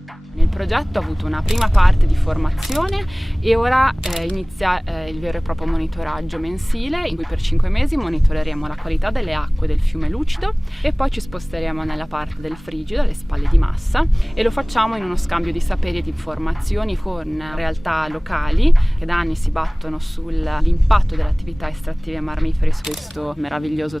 Il progetto ha avuto una prima parte di formazione e ora inizia il vero e proprio monitoraggio mensile, in cui per 5 mesi monitoreremo la qualità delle acque del fiume Lucido e poi ci sposteremo nella parte del Frigido, alle spalle di Massa, e lo facciamo in uno scambio di saperi e di informazioni con realtà locali che da anni si battono sull'impatto delle attività estrattive marmifere su questo meraviglioso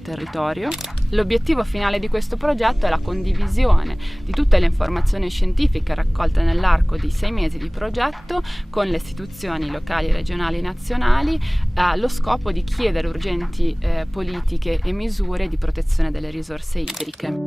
territorio. L'obiettivo finale di questo progetto è la condivisione di tutte le informazioni scientifiche raccolte nell'arco di 6 mesi di progetto con le istituzioni locali, regionali e nazionali, allo scopo di chiedere urgenti politiche e misure di protezione delle risorse idriche.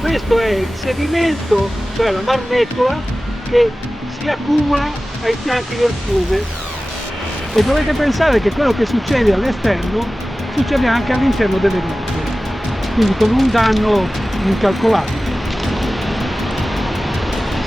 Questo è il sedimento, cioè la marmettola che si accumula ai fianchi del fiume, e dovete pensare che quello che succede all'esterno succede anche all'interno delle rocce, quindi con un danno incalcolabile.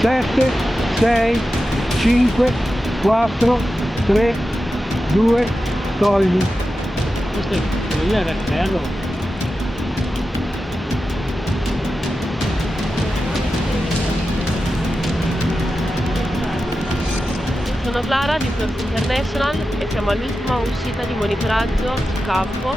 7, 6, 5, 4, 3, 2, togli. Questo è il ferro. Sono Clara di Source International e siamo all'ultima uscita di monitoraggio sul campo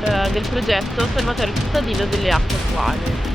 del progetto Osservatorio Cittadino delle Acque Apuane.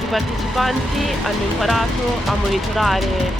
I partecipanti hanno imparato a monitorare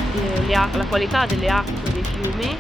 la qualità delle acque dei fiumi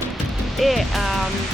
e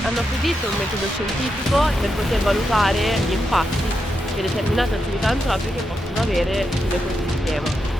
hanno acquisito un metodo scientifico per poter valutare gli impatti che determinate attività antropiche possono avere sull'ecosistema.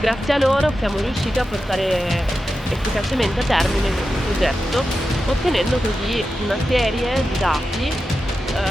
Grazie a loro siamo riusciti a portare efficacemente a termine questo progetto, ottenendo così una serie di dati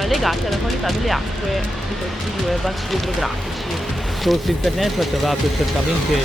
legati alla qualità delle acque di questi 2 bacini idrografici. Su internet ho trovato certamente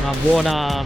una buona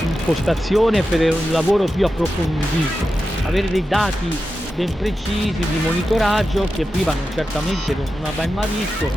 impostazione per un lavoro più approfondito, avere dei dati ben precisi di monitoraggio che prima certamente non avevo mai visto,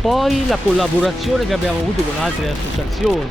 poi la collaborazione che abbiamo avuto con altre associazioni,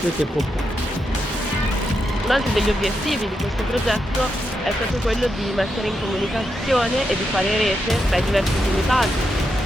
questo è importante. Un altro degli obiettivi di questo progetto è stato quello di mettere in comunicazione e di fare rete tra i diversi comitati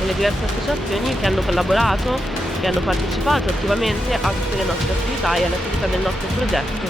e le diverse associazioni che hanno collaborato, che hanno partecipato attivamente a tutte le nostre attività e alle attività del nostro progetto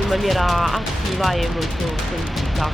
in maniera attiva e molto sentita.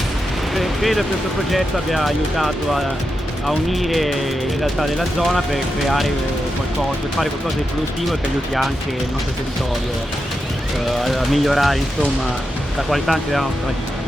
Credo che questo progetto abbia aiutato a unire le realtà della zona per creare qualcosa, per fare qualcosa di produttivo e che aiuti anche il nostro territorio a migliorare insomma la qualità anche della nostra vita.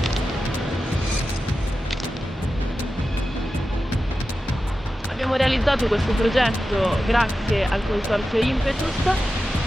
Abbiamo realizzato questo progetto grazie al consorzio Impetus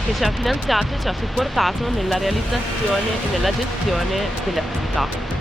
che ci ha finanziato e ci ha supportato nella realizzazione e nella gestione delle attività.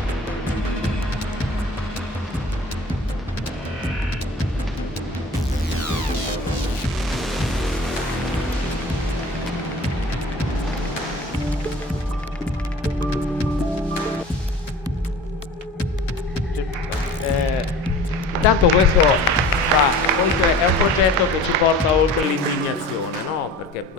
Intanto questo è un progetto che ci porta oltre l'indignazione, no? Perché è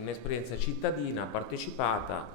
un'esperienza cittadina, partecipata,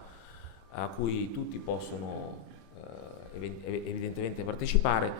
a cui tutti possono evidentemente partecipare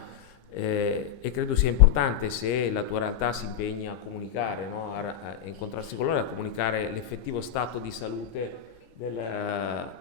e credo sia importante, se la tua realtà si impegna a comunicare, no? a incontrarsi con loro e a comunicare l'effettivo stato di salute del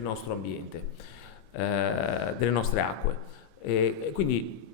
nostro ambiente, delle nostre acque. E quindi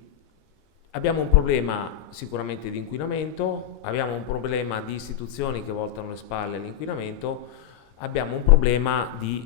abbiamo un problema sicuramente di inquinamento, abbiamo un problema di istituzioni che voltano le spalle all'inquinamento, abbiamo un problema di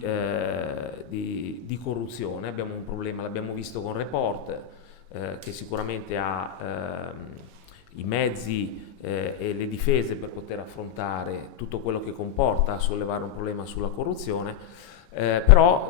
corruzione, abbiamo un problema, l'abbiamo visto con Report, che sicuramente ha i mezzi e le difese per poter affrontare tutto quello che comporta sollevare un problema sulla corruzione, però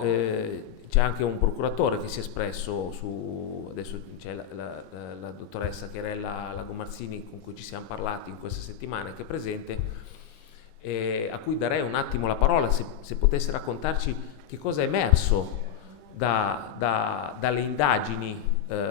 c'è anche un procuratore che si è espresso adesso c'è la dottoressa Chiarella Lagomarzini con cui ci siamo parlati in queste settimane, che è presente, a cui darei un attimo la parola se potesse raccontarci che cosa è emerso dalle indagini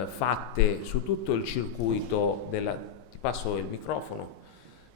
fatte su tutto il circuito ti passo il microfono,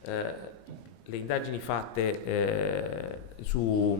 le indagini fatte sul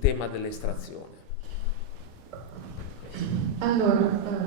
tema dell'estrazione. Allora,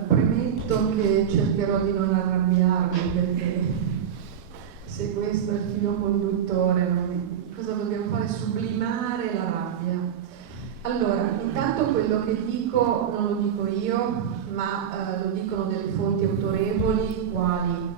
premetto che cercherò di non arrabbiarmi, perché se questo è il filo conduttore, cosa dobbiamo fare? Sublimare la rabbia. Allora, intanto quello che dico non lo dico io, ma lo dicono delle fonti autorevoli, quali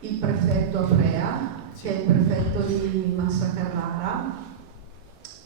il prefetto Aprea, che è il prefetto di Massa Carrara,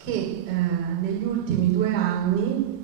che negli ultimi 2 anni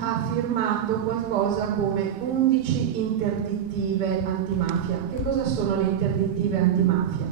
ha firmato qualcosa come 11 interdittive antimafia. Che cosa sono le interdittive antimafia?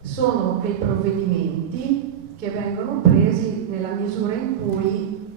Sono dei provvedimenti che vengono presi nella misura in cui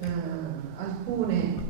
alcune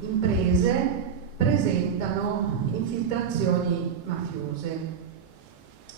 imprese presentano infiltrazioni mafiose,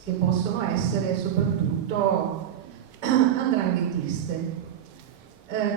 che possono essere soprattutto andranghetiste.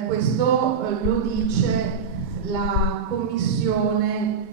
Questo lo dice la commissione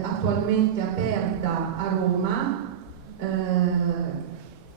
attualmente aperta a Roma,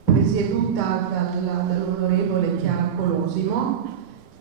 presieduta dall'onorevole Chiara Colosimo,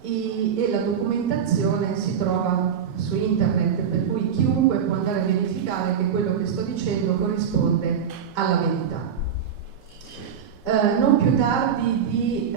e la documentazione si trova su internet, per cui chiunque può andare a verificare che quello che sto dicendo corrisponde alla verità. Non più tardi di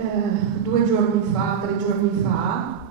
2 giorni fa, 3 giorni fa,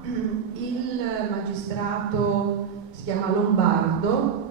il magistrato si chiama Lombardo,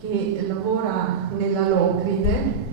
che lavora nella Locride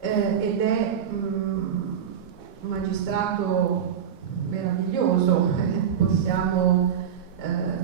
ed è un magistrato meraviglioso, possiamo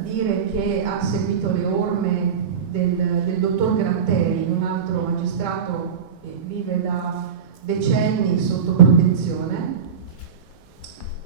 dire che ha seguito le orme del dottor Gratteri, un altro magistrato che vive da decenni sotto protezione,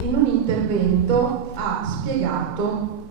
in un intervento ha spiegato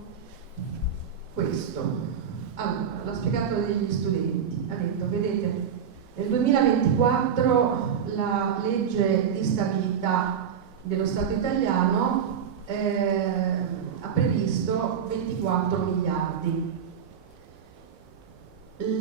questo. Allora, l'ha spiegato agli studenti, ha detto: vedete, nel 2024 la legge di stabilità dello Stato italiano ha previsto 24 miliardi.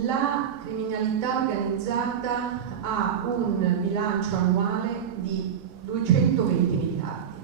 La criminalità organizzata ha un bilancio annuale di 220 miliardi.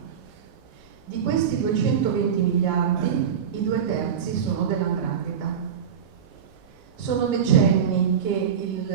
Di questi 220 miliardi, i 2/3 sono dell''ndrangheta. Sono decenni che il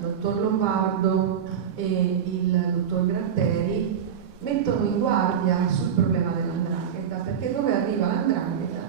dottor Lombardo e il dottor Gratteri mettono in guardia sul problema dell''ndrangheta, perché dove arriva l''ndrangheta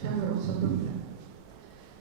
c'è un grosso problema.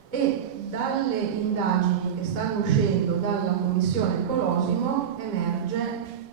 E dalle indagini che stanno uscendo dalla commissione Colosimo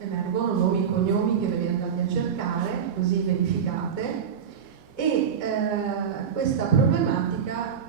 emergono nomi e cognomi che ve li andate a cercare, così verificate, e questa problematica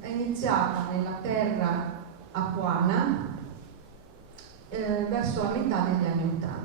è iniziata nella terra apuana verso la metà degli anni '80.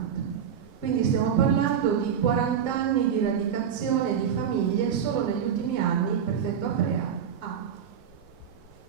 Quindi stiamo parlando di 40 anni di radicazione di famiglie. Solo negli ultimi anni il prefetto Aprea ha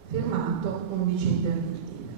firmato 11 interdittive.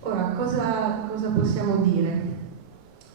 Ora, cosa possiamo dire?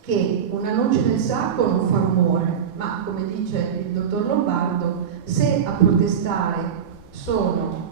Che una noce nel sacco non fa rumore, ma come dice il dottor Lombardo, se a protestare sono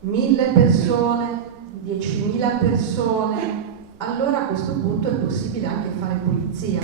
1000 persone, 10.000 persone, allora a questo punto è possibile anche fare pulizia.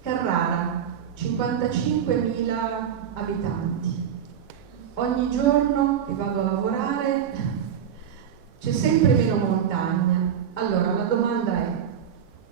Carrara, 55.000 abitanti. Ogni giorno che vado a lavorare c'è sempre meno montagna. Allora la domanda è: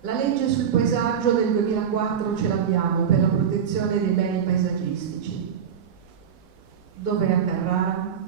la legge sul paesaggio del 2004 ce l'abbiamo per la protezione dei beni paesaggistici. Dov'è a Carrara?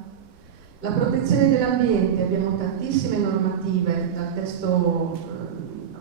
La protezione dell'ambiente, abbiamo tantissime normative, dal testo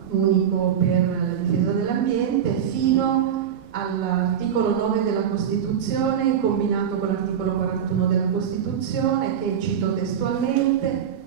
unico per la difesa dell'ambiente fino all'articolo 9 della Costituzione, combinato con l'articolo 41 della Costituzione, che cito testualmente: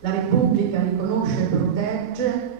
la Repubblica riconosce e protegge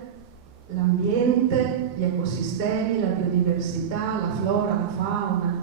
l'ambiente, gli ecosistemi, la biodiversità, la flora, la fauna,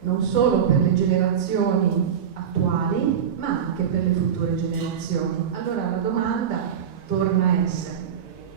non solo per le generazioni attuali, ma anche per le future generazioni. Allora la domanda torna a essere: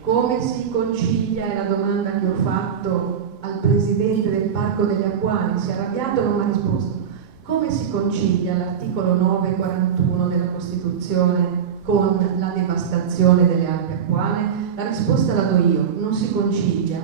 come si concilia? È la domanda che ho fatto al presidente del Parco delle Apuane, si è arrabbiato e non mi ha risposto. Come si concilia l'articolo 941 della Costituzione con la devastazione delle Alpi apuane? La risposta la do io: non si concilia,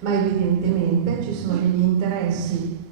ma evidentemente ci sono degli interessi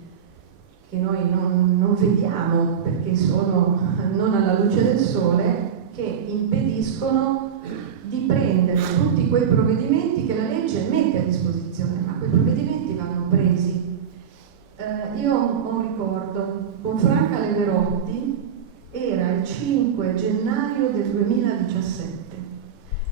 che noi non vediamo perché sono non alla luce del sole, che impediscono di prendere tutti quei provvedimenti che la legge mette a disposizione, ma quei provvedimenti vanno presi. Io ho un ricordo, con Franca Leverotti era il 5 gennaio del 2017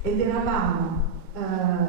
ed eravamo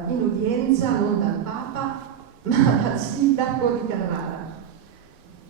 in udienza non dal Papa ma dal sindaco di Carrara.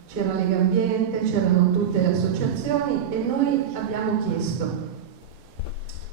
C'era Legambiente, c'erano tutte le associazioni e noi abbiamo chiesto,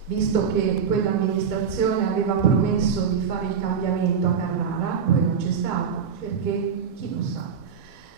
visto che quell'amministrazione aveva promesso di fare il cambiamento a Carrara, poi non c'è stato, perché chi lo sa.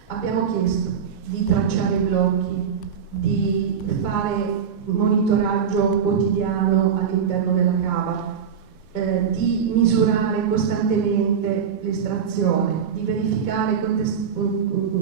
Abbiamo chiesto di tracciare i blocchi, di fare monitoraggio quotidiano all'interno della cava, di misurare costantemente l'estrazione, di verificare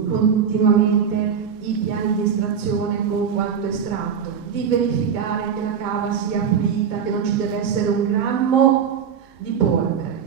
continuamente i piani di estrazione con quanto estratto, di verificare che la cava sia pulita, che non ci deve essere un grammo di polvere.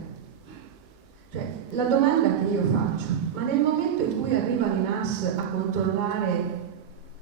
Cioè, la domanda che io faccio: ma nel momento in cui arriva l'INAS a controllare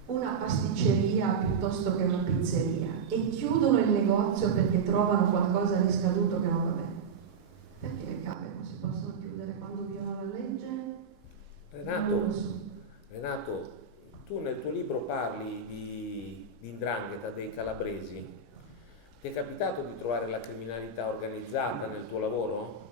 una pasticceria piuttosto che una pizzeria e chiudono il negozio perché trovano qualcosa di scaduto che non va bene, perché le cave non si possono chiudere quando viola la legge? Renato, tu nel tuo libro parli di 'ndrangheta, dei calabresi. Ti è capitato di trovare la criminalità organizzata nel tuo lavoro?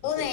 Come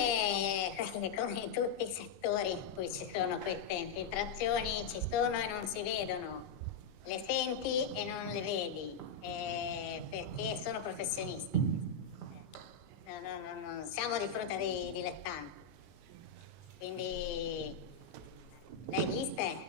in tutti i settori in cui ci sono queste infiltrazioni, ci sono e non si vedono, le senti e non le vedi. perché sono professionisti. Non siamo di fronte a dei dilettanti. Quindi le hai viste?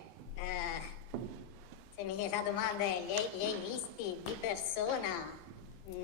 Se la domanda è li hai visti di persona?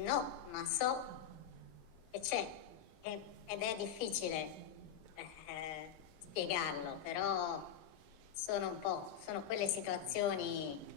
No, ma so che c'è ed è difficile spiegarlo, però sono quelle situazioni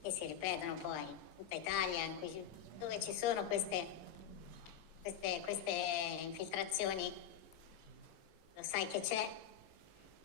che si ripetono poi in tutta Italia, dove ci sono queste infiltrazioni, lo sai che c'è,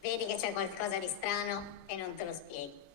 vedi che c'è qualcosa di strano e non te lo spieghi.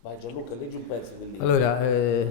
Vai Gianluca, leggi un pezzo del libro. Allora,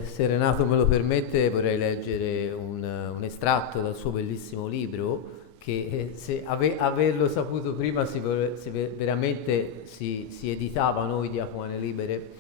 se Renato me lo permette, vorrei leggere un estratto dal suo bellissimo libro, che se averlo saputo prima veramente si editava noi di Apuane Libere.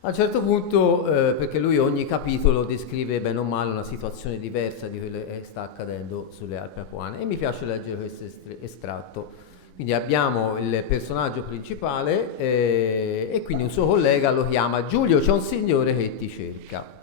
A un certo punto, perché lui ogni capitolo descrive bene o male una situazione diversa di quello che sta accadendo sulle Alpi Apuane, e mi piace leggere questo estratto. Quindi abbiamo il personaggio principale e quindi un suo collega lo chiama: Giulio, c'è un signore che ti cerca.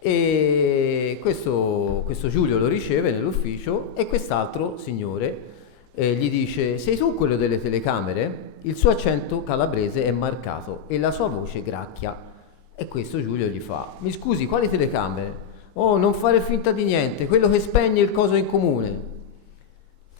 E questo Giulio lo riceve nell'ufficio e quest'altro signore gli dice: sei tu quello delle telecamere? Il suo accento calabrese è marcato e la sua voce gracchia. E questo Giulio gli fa: mi scusi, quali telecamere? Oh, non fare finta di niente, quello che spegne il coso in comune.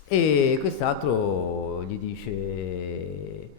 E quest'altro gli dice,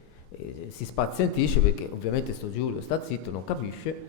si spazientisce perché ovviamente sto Giulio sta zitto, non capisce,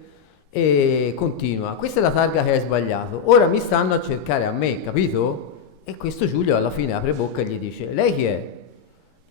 e continua: questa è la targa che hai sbagliato, ora mi stanno a cercare a me, capito? E questo Giulio alla fine apre bocca e gli dice: lei chi è?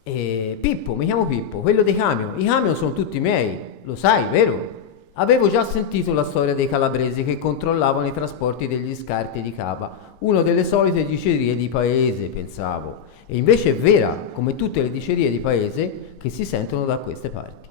E Pippo, mi chiamo Pippo, quello dei camion. I camion sono tutti miei, lo sai, vero? Avevo già sentito la storia dei calabresi che controllavano i trasporti degli scarti di Cava, una delle solite dicerie di paese, pensavo. E invece è vera, come tutte le dicerie di paese che si sentono da queste parti.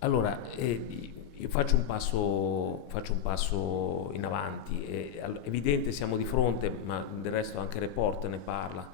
Allora, io faccio un passo in avanti. È evidente, siamo di fronte, ma del resto anche Report ne parla,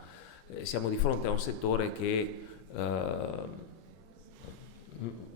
siamo di fronte a un settore che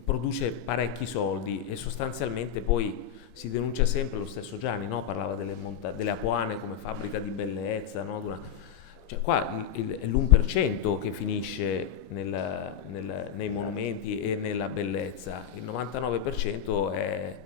produce parecchi soldi e sostanzialmente poi si denuncia sempre lo stesso Gianni, no? Parlava delle Apuane come fabbrica di bellezza, no? Cioè qua è l'1% che finisce nei monumenti e nella bellezza, il 99% è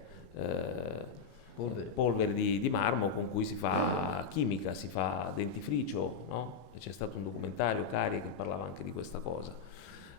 polvere di marmo con cui si fa chimica, si fa dentifricio, no? E c'è stato un documentario, Cari, che parlava anche di questa cosa.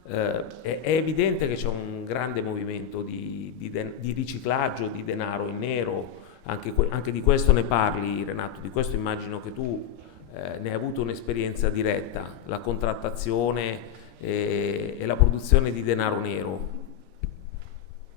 È evidente che c'è un grande movimento di riciclaggio di denaro in nero, anche di questo ne parli, Renato, di questo immagino che tu ne hai avuto un'esperienza diretta, la contrattazione e la produzione di denaro nero.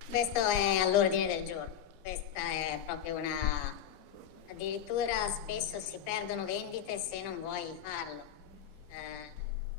Questo è all'ordine del giorno, questa è proprio addirittura spesso si perdono vendite se non vuoi farlo,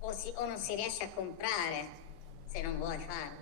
o non si riesce a comprare se non vuoi farlo.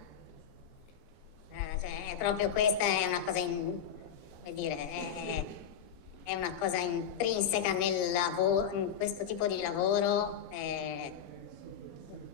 Cioè, è proprio questa è una cosa è una cosa intrinseca nel lavoro, in questo tipo di lavoro.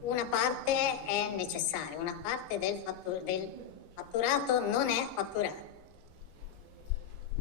Una parte è necessaria, una parte del fatturato non è fatturato.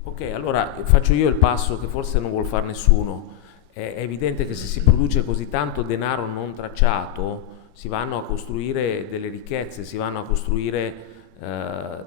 Ok, allora faccio io il passo che forse non vuol fare nessuno. È evidente che se si produce così tanto denaro non tracciato, si vanno a costruire delle ricchezze, si vanno a costruire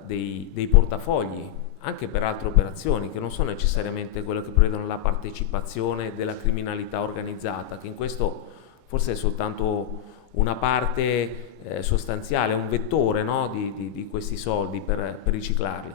dei portafogli, anche per altre operazioni, che non sono necessariamente quelle che prevedono la partecipazione della criminalità organizzata, che in questo forse è soltanto una parte sostanziale, un vettore, no? di questi soldi per riciclarli.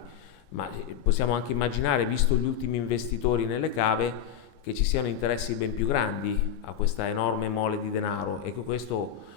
Ma possiamo anche immaginare, visto gli ultimi investitori nelle cave, che ci siano interessi ben più grandi a questa enorme mole di denaro e che questo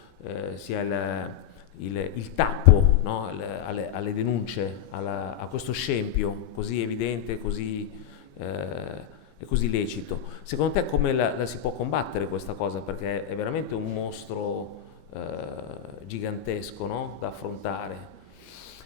sia il tappo, no? alle denunce, a questo scempio così evidente e così lecito. Secondo te come la si può combattere questa cosa? Perché è veramente un mostro gigantesco, no? Da affrontare.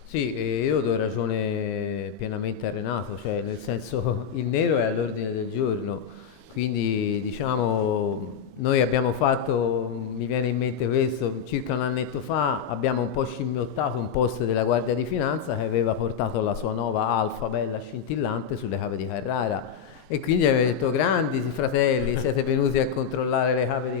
Sì, io do ragione pienamente a Renato, cioè nel senso il nero è all'ordine del giorno, quindi diciamo Noi abbiamo fatto, mi viene in mente questo, circa un annetto fa abbiamo un po' scimmiottato un post della Guardia di Finanza che aveva portato la sua nuova Alfa bella scintillante sulle cave di Carrara, e quindi aveva detto: grandi fratelli, siete venuti a controllare le cave di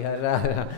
Carrara,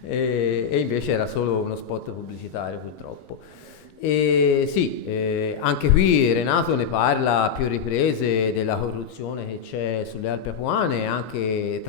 e invece era solo uno spot pubblicitario, purtroppo. E sì, anche qui Renato ne parla a più riprese della corruzione che c'è sulle Alpi Apuane, anche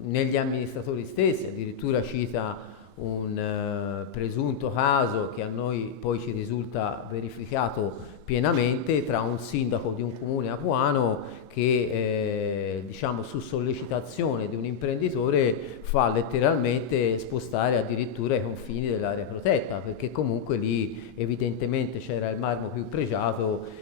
negli amministratori stessi. Addirittura cita un presunto caso che a noi poi ci risulta verificato pienamente, tra un sindaco di un comune apuano che diciamo su sollecitazione di un imprenditore fa letteralmente spostare addirittura i confini dell'area protetta, perché comunque lì evidentemente c'era il marmo più pregiato,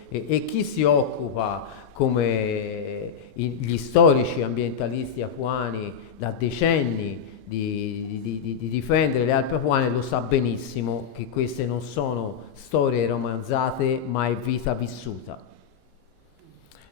e chi si occupa, come gli storici ambientalisti apuani da decenni, di difendere le Alpi Apuane, lo sa benissimo che queste non sono storie romanzate, ma è vita vissuta.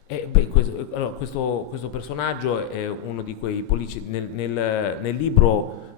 Questo personaggio è uno di quei politici. Nel libro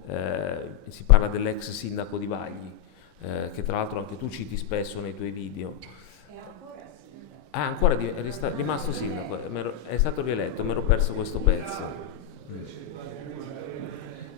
si parla dell'ex sindaco di Vagli, che tra l'altro anche tu citi spesso nei tuoi video. È rimasto sindaco, è stato rieletto, mi ero perso questo pezzo.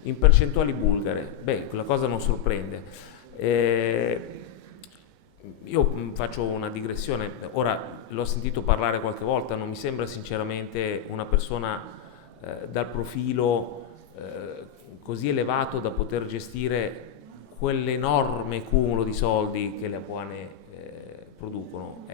In percentuali bulgare, quella cosa non sorprende. Io faccio una digressione, ora l'ho sentito parlare qualche volta, non mi sembra sinceramente una persona dal profilo così elevato da poter gestire quell'enorme cumulo di soldi che le Apuane producono.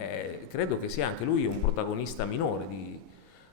Credo che sia anche lui un protagonista minore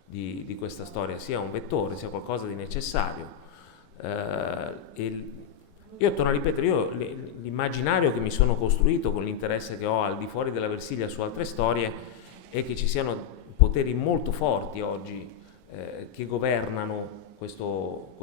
di questa storia, sia un vettore, sia qualcosa di necessario. Io torno a ripetere, l'immaginario che mi sono costruito con l'interesse che ho al di fuori della Versilia su altre storie è che ci siano poteri molto forti oggi che governano questo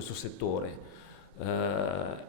settore,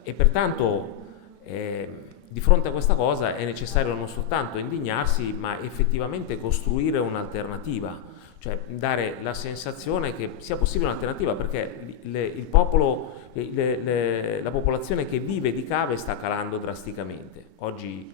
e pertanto di fronte a questa cosa è necessario non soltanto indignarsi, ma effettivamente costruire un'alternativa, cioè dare la sensazione che sia possibile un'alternativa, perché il popolo, la popolazione che vive di cave sta calando drasticamente. Oggi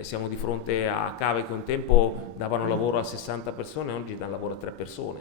siamo di fronte a cave che un tempo davano lavoro a 60 persone, oggi danno lavoro a 3 persone.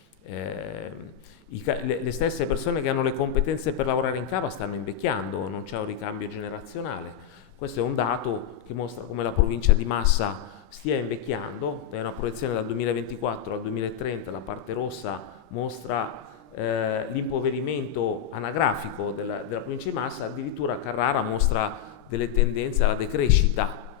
Le stesse persone che hanno le competenze per lavorare in cava stanno invecchiando, non c'è un ricambio generazionale. Questo è un dato che mostra come la provincia di Massa stia invecchiando. È una proiezione dal 2024 al 2030, la parte rossa mostra l'impoverimento anagrafico della provincia di Massa, addirittura Carrara mostra delle tendenze alla decrescita,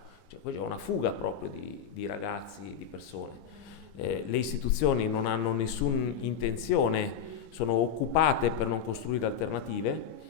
cioè poi c'è una fuga proprio di ragazzi, di persone. Le istituzioni non hanno nessuna intenzione, sono occupate per non costruire alternative,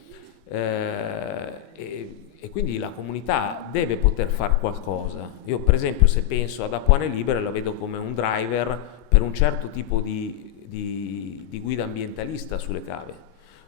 e quindi la comunità deve poter fare qualcosa. Io per esempio, se penso ad Apuane Libere, la vedo come un driver per un certo tipo di guida ambientalista sulle cave.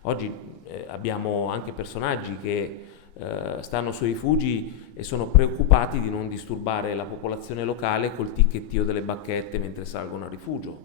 Oggi abbiamo anche personaggi che stanno sui rifugi e sono preoccupati di non disturbare la popolazione locale col ticchettio delle bacchette mentre salgono a rifugio,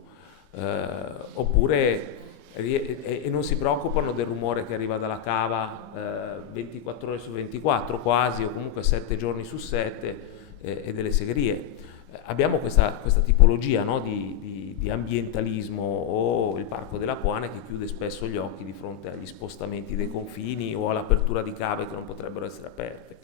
oppure e non si preoccupano del rumore che arriva dalla cava 24 ore su 24 quasi, o comunque 7 giorni su 7, e delle segherie. Abbiamo questa tipologia, no, di ambientalismo, o il Parco delle Apuane che chiude spesso gli occhi di fronte agli spostamenti dei confini o all'apertura di cave che non potrebbero essere aperte.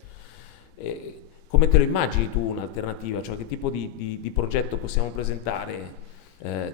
Come te lo immagini tu un'alternativa? Cioè, che tipo di progetto possiamo presentare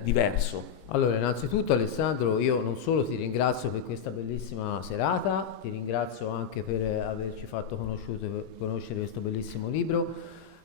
diverso? Allora, innanzitutto Alessandro, io non solo ti ringrazio per questa bellissima serata, ti ringrazio anche per averci fatto conoscere questo bellissimo libro,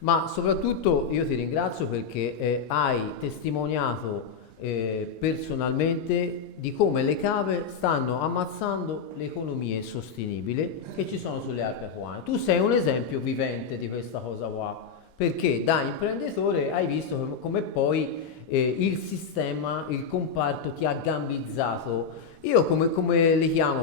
ma soprattutto io ti ringrazio perché hai testimoniato personalmente di come le cave stanno ammazzando l'economia sostenibile che ci sono sulle Alpi Apuane. Tu sei un esempio vivente di questa cosa qua, perché da imprenditore hai visto come poi il sistema, il comparto ti ha gambizzato. Io come le chiamo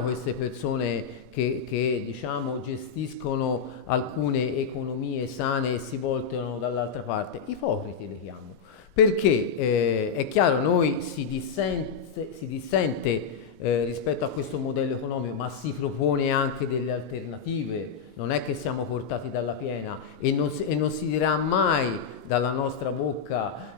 queste persone che diciamo gestiscono alcune economie sane e si voltano dall'altra parte? Ipocriti le chiamo, perché è chiaro, noi si dissente rispetto a questo modello economico, ma si propone anche delle alternative. Non è che siamo portati dalla piena, e non si dirà mai dalla nostra bocca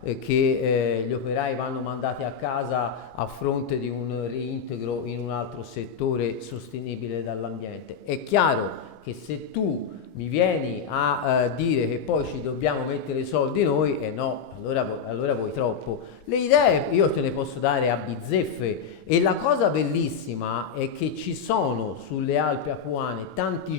che gli operai vanno mandati a casa a fronte di un reintegro in un altro settore sostenibile dall'ambiente. È chiaro che se tu mi vieni a dire che poi ci dobbiamo mettere i soldi noi, no, allora vuoi troppo. Le idee io te le posso dare a bizzeffe, e la cosa bellissima è che ci sono sulle Alpi Apuane tanti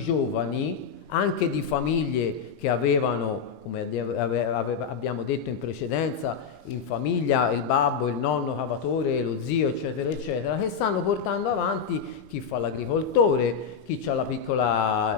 giovani, anche di famiglie che avevano, come abbiamo detto in precedenza, in famiglia il babbo, il nonno cavatore, lo zio, eccetera, eccetera, che stanno portando avanti chi fa l'agricoltore, chi ha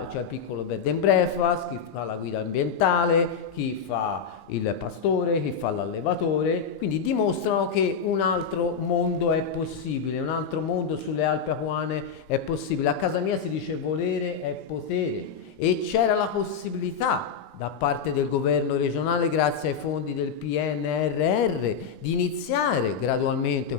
il piccolo bed and breakfast, chi fa la guida ambientale, chi fa il pastore, chi fa l'allevatore. Quindi dimostrano che un altro mondo è possibile, un altro mondo sulle Alpi Apuane è possibile. A casa mia si dice volere è potere, e c'era la possibilità da parte del governo regionale, grazie ai fondi del PNRR, di iniziare gradualmente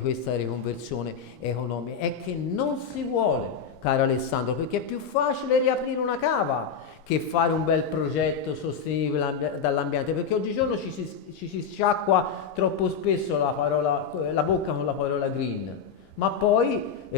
questa riconversione economica. È che non si vuole, caro Alessandro, perché è più facile riaprire una cava che fare un bel progetto sostenibile dall'ambiente, perché oggigiorno ci si sciacqua troppo spesso la bocca con la parola green. Ma poi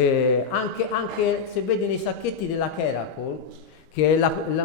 anche se vedi nei sacchetti della Caracol, che è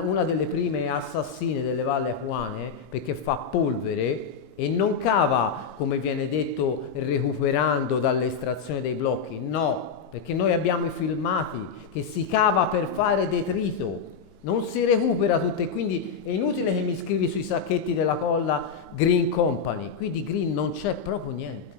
una delle prime assassine delle valli apuane, perché fa polvere e non cava, come viene detto, recuperando dall'estrazione dei blocchi. No, perché noi abbiamo i filmati che si cava per fare detrito, non si recupera tutto, e quindi è inutile che mi scrivi sui sacchetti della colla Green Company. Qui di green non c'è proprio niente.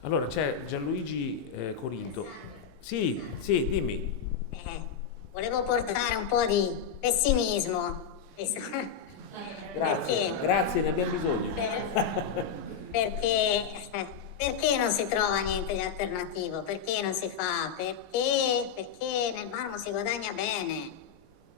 Allora c'è Gianluigi Corinto. Sì, dimmi. Volevo portare un po' di pessimismo. Grazie, ne abbiamo bisogno. Perché non si trova niente di alternativo? Perché non si fa? Perché nel marmo si guadagna bene,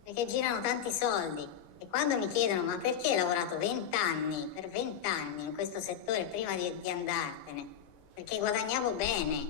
perché girano tanti soldi. E quando mi chiedono ma perché hai lavorato 20 anni, per 20 anni in questo settore prima di andartene? Perché guadagnavo bene,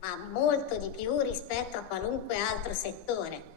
ma molto di più rispetto a qualunque altro settore.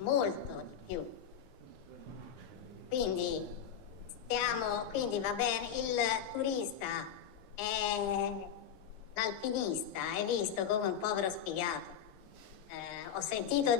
Molto di più. Quindi va bene, il turista l'alpinista è visto come un povero sfigato. Ho sentito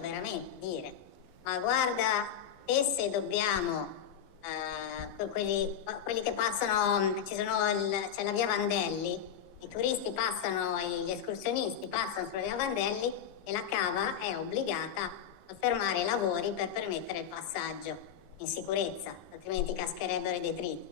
veramente dire, ma guarda, e se dobbiamo quelli che passano, c'è la via Vandelli, i turisti passano, gli escursionisti passano sulla via Vandelli, e la cava è obbligata a fermare i lavori per permettere il passaggio in sicurezza, altrimenti cascherebbero i detriti.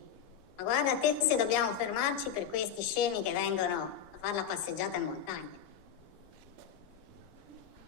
Ma guarda te se dobbiamo fermarci per questi scemi che vengono a fare la passeggiata in montagna.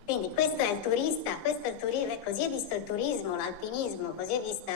Quindi questo è il turista, così è visto il turismo, l'alpinismo, così è vista,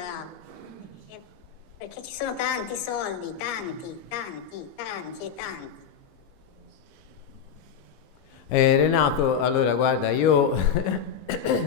perché ci sono tanti soldi, tanti. Renato, allora guarda, io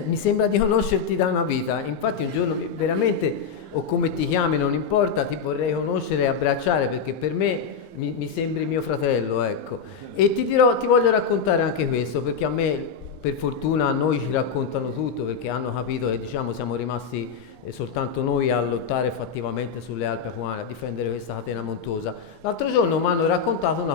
mi sembra di conoscerti da una vita, infatti un giorno veramente, o come ti chiami non importa, ti vorrei conoscere e abbracciare, perché per me mi sembri mio fratello, ecco. E ti voglio raccontare anche questo, perché a me, per fortuna, a noi ci raccontano tutto, perché hanno capito che siamo rimasti soltanto noi a lottare fattivamente sulle Alpi Apuane, a difendere questa catena montuosa. L'altro giorno mi hanno raccontato una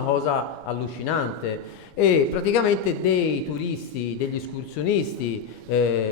cosa allucinante, e praticamente dei turisti, degli escursionisti,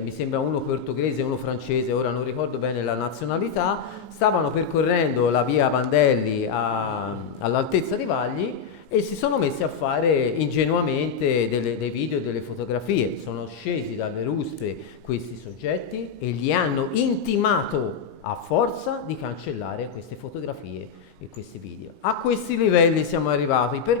mi sembra uno portoghese e uno francese, ora non ricordo bene la nazionalità, stavano percorrendo la via Vandelli all'altezza di Vagli, e si sono messi a fare ingenuamente dei video e delle fotografie. Sono scesi dalle ruspe questi soggetti e gli hanno intimato a forza di cancellare queste fotografie e questi video. A questi livelli siamo arrivati. Per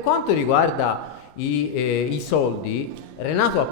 quanto riguarda i soldi, Renato ha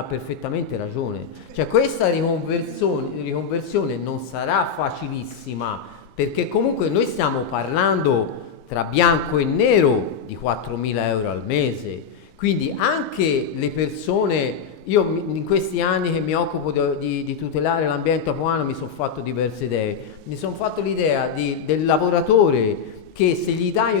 perfettamente ragione. Cioè, questa riconversione non sarà facilissima, perché comunque noi stiamo parlando tra bianco e nero di 4.000 euro al mese. Quindi anche le persone, io in questi anni che mi occupo di tutelare l'ambiente apuano, mi sono fatto diverse idee. Mi sono fatto l'idea del lavoratore che, se gli dai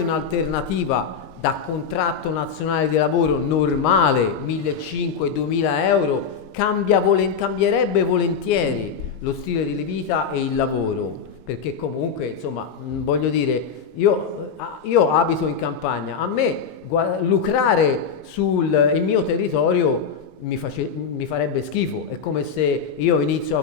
un'alternativa da contratto nazionale di lavoro normale 1.500-2.000 euro cambierebbe volentieri lo stile di vita e il lavoro, perché comunque insomma voglio dire, io abito in campagna, a me lucrare sul mio territorio mi farebbe schifo. È come se io inizio a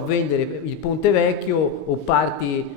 vendere il Ponte Vecchio o parti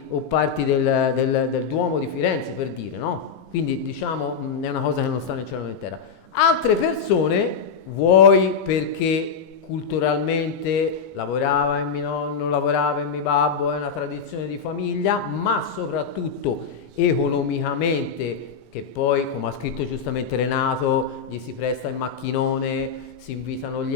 del Duomo di Firenze, per dire, no? Quindi diciamo è una cosa che non sta nel cielo né in terra. Altre persone, vuoi perché culturalmente lavorava in mio nonno, lavorava in mio babbo, è una tradizione di famiglia, ma soprattutto economicamente, che poi, come ha scritto giustamente Renato, gli si presta il macchinone, si invitano gli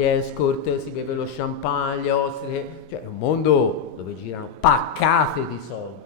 escort, si beve lo champagne, le ostriche, cioè è un mondo dove girano paccate di soldi.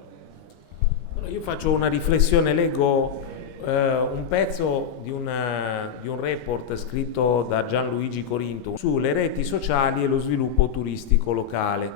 Allora, io faccio una riflessione, leggo un pezzo di un report scritto da Gianluigi Corinto sulle reti sociali e lo sviluppo turistico locale,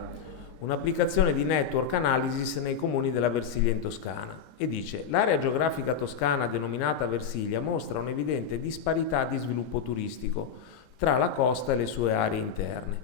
un'applicazione di network analysis nei comuni della Versilia in Toscana, e dice: l'area geografica toscana denominata Versilia mostra un'evidente disparità di sviluppo turistico tra la costa e le sue aree interne.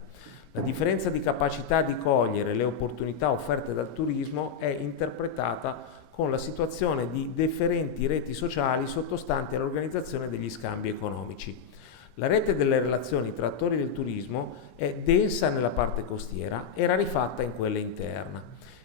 La differenza di capacità di cogliere le opportunità offerte dal turismo è interpretata con la situazione di differenti reti sociali sottostanti all'organizzazione degli scambi economici. La rete delle relazioni tra attori del turismo è densa nella parte costiera e rarefatta in quella interna.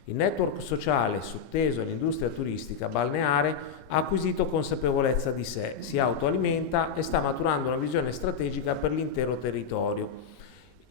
Il network sociale sotteso all'industria turistica balneare ha acquisito consapevolezza di sé, si autoalimenta e sta maturando una visione strategica per l'intero territorio.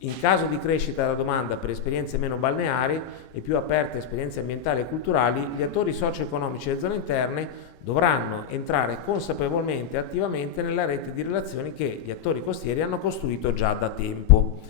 In caso di crescita della domanda per esperienze meno balneari e più aperte a esperienze ambientali e culturali, gli attori socio-economici delle zone interne dovranno entrare consapevolmente e attivamente nella rete di relazioni che gli attori costieri hanno costruito già da tempo.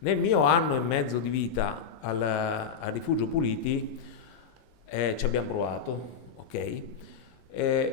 Nel mio anno e mezzo di vita al Rifugio Puliti ci abbiamo provato, ok?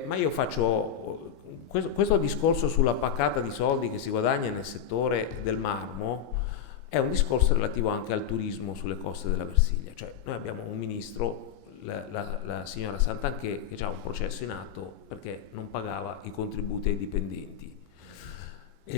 Ma io faccio questo discorso sulla paccata di soldi che si guadagna nel settore del marmo. È un discorso relativo anche al turismo sulle coste della Versilia, cioè noi abbiamo un ministro, la signora Santanchè, che ha un processo in atto perché non pagava i contributi ai dipendenti, e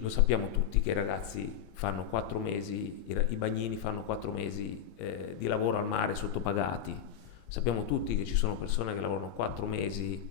lo sappiamo tutti che i ragazzi fanno 4 mesi, i bagnini fanno 4 mesi di lavoro al mare sottopagati, sappiamo tutti che ci sono persone che lavorano 4 mesi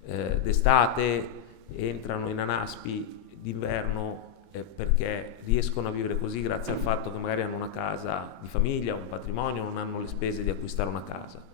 d'estate, entrano in Anaspi d'inverno perché riescono a vivere così grazie al fatto che magari hanno una casa di famiglia, un patrimonio, non hanno le spese di acquistare una casa.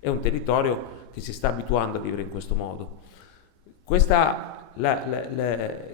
È un territorio che si sta abituando a vivere in questo modo.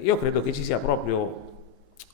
Io credo che ci sia proprio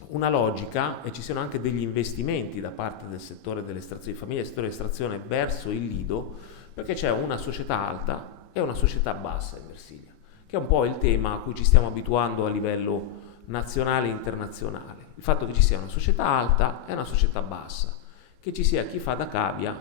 una logica e ci siano anche degli investimenti da parte del settore dell'estrazione di famiglia, del settore dell'estrazione verso il lido, perché c'è una società alta e una società bassa in Versilia, che è un po' il tema a cui ci stiamo abituando a livello nazionale e internazionale. Il fatto che ci sia una società alta e una società bassa, che ci sia chi fa da cavia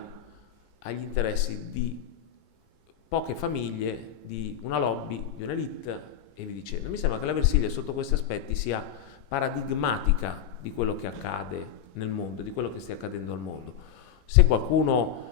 agli interessi di poche famiglie, di una lobby, di un'elite e vi dicendo. Mi sembra che la Versilia sotto questi aspetti sia paradigmatica di quello che accade nel mondo, di quello che sta accadendo al mondo. Se qualcuno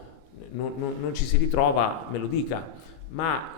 non ci si ritrova, me lo dica, ma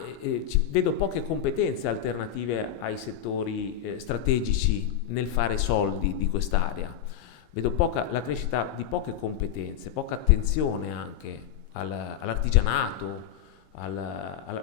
vedo poche competenze alternative ai settori strategici nel fare soldi di quest'area. Vedo la crescita di poche competenze, poca attenzione anche all'artigianato,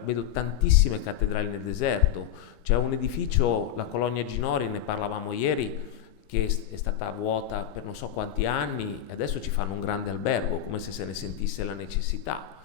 vedo tantissime cattedrali nel deserto. C'è un edificio, la Colonia Ginori, ne parlavamo ieri, che è stata vuota per non so quanti anni e adesso ci fanno un grande albergo, come se ne sentisse la necessità.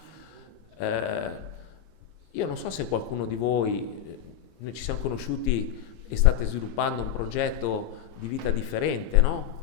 Io non so se qualcuno di voi, noi ci siamo conosciuti e state sviluppando un progetto di vita differente, no?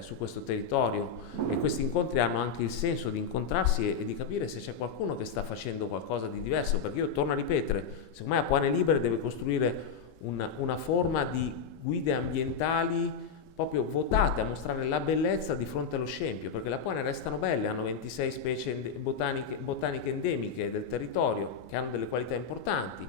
Su questo territorio, e questi incontri hanno anche il senso di incontrarsi e di capire se c'è qualcuno che sta facendo qualcosa di diverso, perché io torno a ripetere, secondo me Apuane Libere deve costruire una forma di guide ambientali proprio votate a mostrare la bellezza di fronte allo scempio, perché le Apuane restano belle, hanno 26 specie botaniche endemiche del territorio che hanno delle qualità importanti.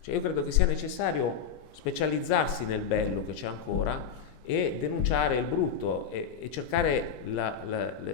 Cioè io credo che sia necessario specializzarsi nel bello che c'è ancora e denunciare il brutto e cercare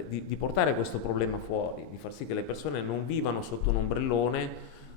di portare questo problema fuori, di far sì che le persone non vivano sotto un ombrellone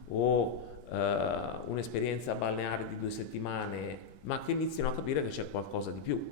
o un'esperienza balneare di 2 settimane, ma che iniziano a capire che c'è qualcosa di più.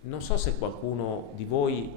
Non so se qualcuno di voi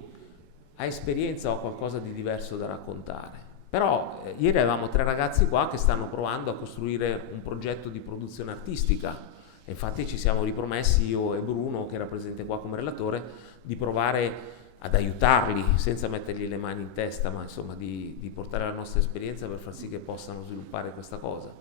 ha esperienza o qualcosa di diverso da raccontare, però ieri avevamo 3 ragazzi qua che stanno provando a costruire un progetto di produzione artistica, e infatti ci siamo ripromessi, io e Bruno, che era presente qua come relatore, di provare ad aiutarli senza mettergli le mani in testa, ma insomma di portare la nostra esperienza per far sì che possano sviluppare questa cosa.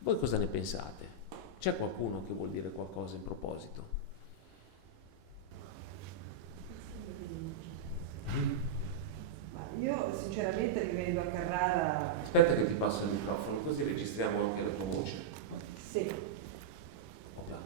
Voi cosa ne pensate? C'è qualcuno che vuol dire qualcosa in proposito? Io sinceramente vivendo a Carrara... Aspetta che ti passo il microfono, così registriamo anche la tua voce. Sì. Opla.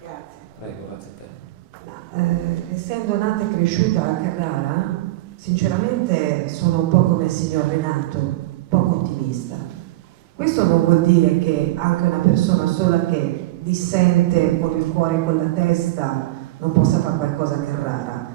Grazie. Prego, grazie a te. Essendo nata e cresciuta a Carrara, sinceramente sono un po' come il signor Renato, poco ottimista. Questo non vuol dire che anche una persona sola che dissente con il cuore e con la testa non possa fare qualcosa a Carrara.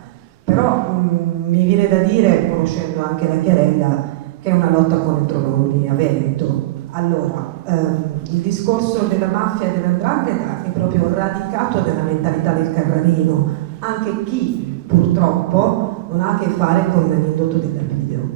Però mi viene da dire, conoscendo anche la Chiarella, che è una lotta contro l'Uni a Veneto. Allora, il discorso della mafia e dell''ndrangheta è proprio radicato nella mentalità del carrarino, anche chi purtroppo non ha a che fare con l'indotto del lapidio,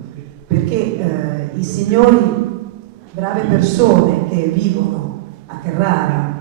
perché i signori, brave persone che vivono a Carrara,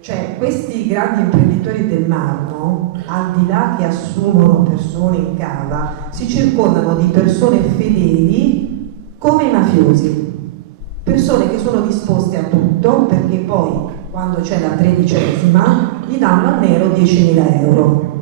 cioè questi grandi imprenditori del marmo, al di là che assumono persone in cava, si circondano di persone fedeli come i mafiosi. Persone che sono disposte a tutto, perché poi quando c'è la 13ª gli danno al nero 10.000 euro.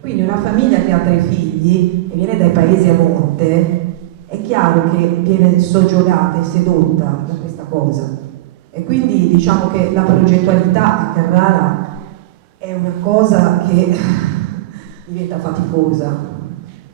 Quindi una famiglia che ha 3 figli e viene dai paesi a monte, è chiaro che viene soggiogata e sedotta da questa cosa. E quindi diciamo che la progettualità a Carrara è una cosa che diventa faticosa,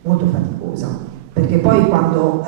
molto faticosa, perché poi quando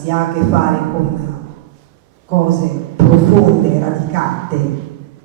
si ha a che fare con cose profonde, radicate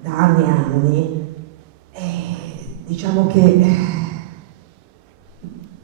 da anni e anni, diciamo che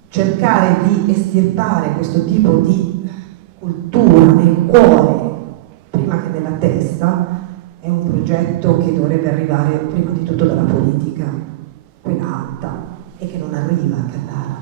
cercare di estirpare questo tipo di cultura nel cuore prima che nella testa è un progetto che dovrebbe arrivare prima di tutto dalla politica, quella alta, e che non arriva a Carrara,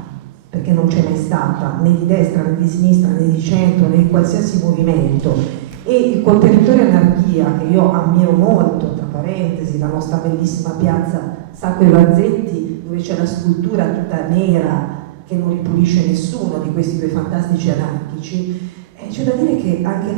perché non c'è mai stata né di destra né di sinistra né di centro né di qualsiasi movimento. E il contenitore anarchia, che io ammiro molto, tra parentesi, la nostra bellissima piazza Sacco e Vanzetti, dove c'è la scultura tutta nera che non ripulisce nessuno di questi 2 fantastici anarchici, c'è da dire che anche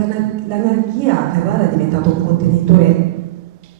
l'anarchia a Carrara è diventato un contenitore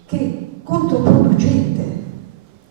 che è controproducente.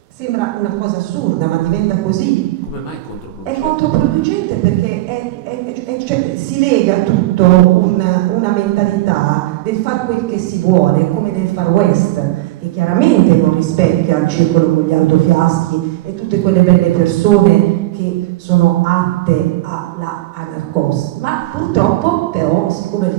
Sembra una cosa assurda, ma diventa così. Come mai controproducente? È controproducente perché cioè, si lega tutto una mentalità del far quel che si vuole, come nel Far West, che chiaramente non rispecchia il circolo con gli autofiaschi e tutte quelle belle persone che sono atte alla anarcos. Ma purtroppo però, siccome il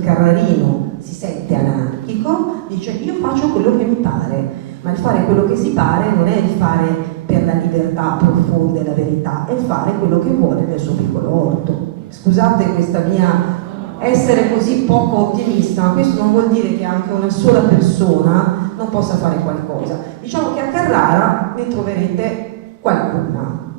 carrarino si sente anarchico, dice io faccio quello che mi pare. Ma il fare quello che si pare non è il fare per la libertà profonda e la verità, è il fare quello che vuole nel suo piccolo orto. Scusate questa mia essere così poco ottimista, ma questo non vuol dire che anche una sola persona non possa fare qualcosa. Diciamo che a Carrara ne troverete qualcuna,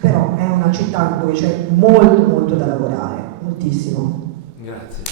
però è una città dove c'è molto molto da lavorare, moltissimo. Grazie.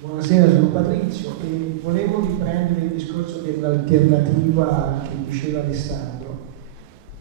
Buonasera, sono Patrizio e volevo riprendere il discorso dell'alternativa che diceva Alessandro.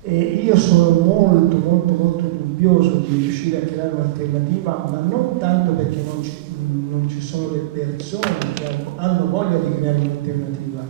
Io sono molto dubbioso di riuscire a creare un'alternativa, ma non tanto perché non ci sono le persone che hanno voglia di creare un'alternativa.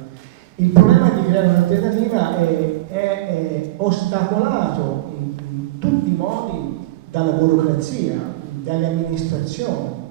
Il problema di creare un'alternativa è ostacolato in tutti i modi dalla burocrazia, dalle amministrazioni.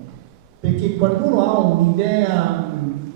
Perché qualcuno ha un'idea,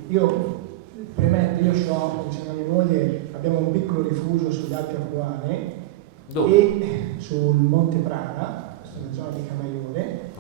io premetto, io ho, insieme a mia moglie, abbiamo un piccolo rifugio sugli Alpi Apuane e sul Monte Prada, nella zona di Camaiore,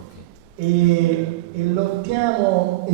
e lottiamo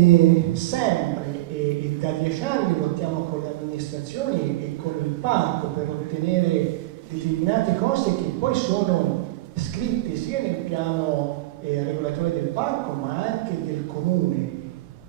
sempre, e da 10 anni lottiamo con le amministrazioni e con il parco per ottenere determinate cose che poi sono scritte sia nel piano regolatore del parco ma anche del comune,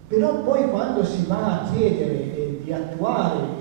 però poi quando si va a chiedere di attuare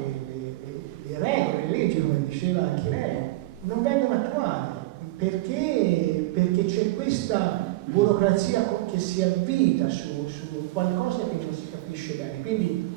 le regole, le leggi, come diceva anche lei, non vengono attuate perché c'è questa burocrazia che si avvita su qualcosa che non si capisce bene. Quindi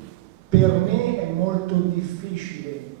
per me è molto difficile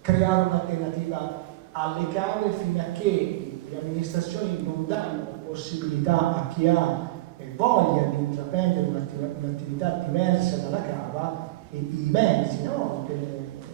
creare un'alternativa alle cave fino a che le amministrazioni non danno possibilità a chi ha voglia di intraprendere un'attività diversa dalla cava e i mezzi, no?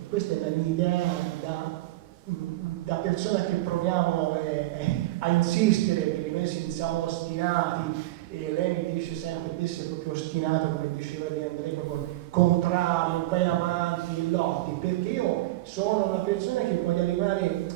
Questa è la mia idea da persona che proviamo a insistere, perché noi siamo ostinati, e lei mi dice sempre che sei proprio ostinato, come diceva di Andrea, proprio contrario, vai avanti e lotti, perché io sono una persona che voglio arrivare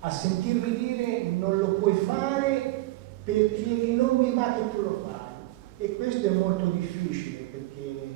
a sentirmi dire non lo puoi fare perché non mi va che tu lo fai, e questo è molto difficile perché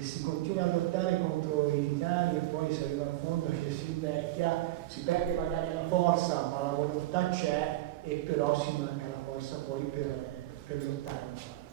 si continua a lottare contro i titani e poi si arriva al fondo che si invecchia, si perde magari la forza ma la volontà c'è, e però si manca la forza poi per lottare.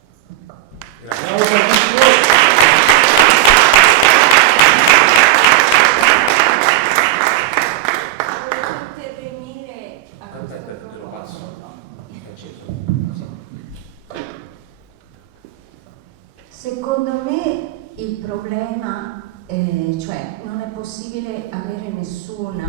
Secondo me il problema, cioè non è possibile avere nessun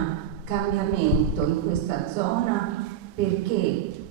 cambiamento in questa zona perché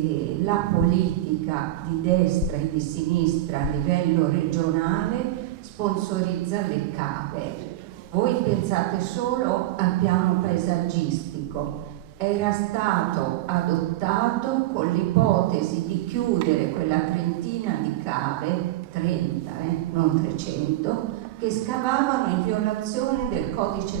la politica di destra e di sinistra a livello regionale sponsorizza le cave. Voi pensate solo al piano paesaggistico. Era stato adottato con l'ipotesi di chiudere quella trentina di cave, 30, non 300, che scavavano in violazione del codice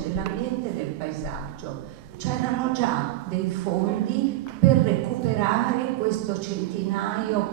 dell'ambiente e del paesaggio. C'erano già dei fondi per recuperare questo centinaio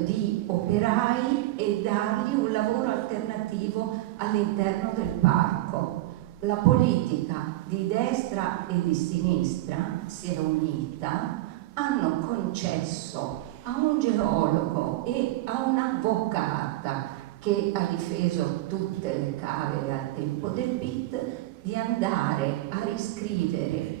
di operai e dargli un lavoro alternativo all'interno del parco. La politica di destra e di sinistra si è unita, hanno concesso a un geologo e a un'avvocata che ha difeso tutte le cave al tempo del PIT di andare a riscrivere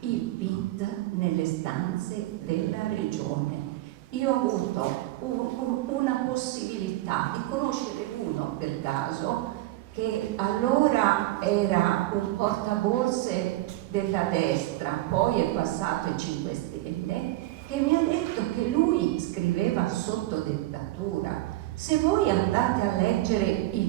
il PIT nelle stanze della regione. Io ho avuto una possibilità di conoscere uno per caso che allora era un portaborse della destra, poi è passato ai 5 Stelle, che mi ha detto che lui scriveva sotto dettatura. Se voi andate a leggere il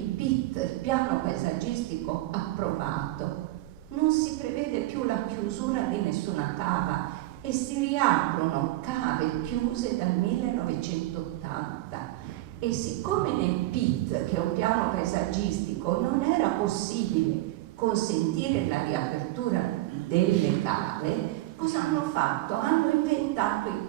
PIT, il piano paesaggistico approvato, non si prevede più la chiusura di nessuna cava e si riaprono cave chiuse dal 1980. E siccome nel PIT, che è un piano paesaggistico, non era possibile consentire la riapertura delle cave, cosa hanno fatto? Hanno inventato i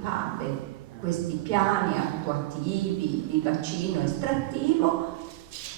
PAVE, questi piani attuativi di bacino estrattivo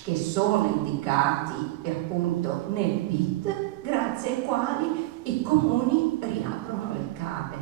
che sono indicati appunto nel PIT, grazie ai quali i comuni riaprono le cave.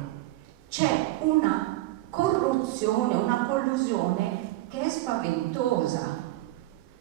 C'è una corruzione, una collusione che è spaventosa.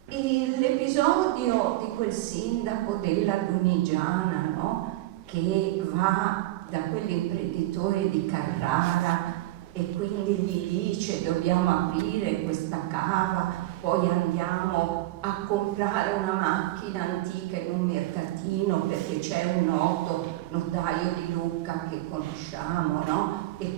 E l'episodio di quel sindaco della Lunigiana, no? Che va da quell'imprenditore di Carrara e quindi gli dice dobbiamo aprire questa cava, poi andiamo a comprare una macchina antica in un mercatino perché c'è un noto notaio di Lucca che conosciamo, no? E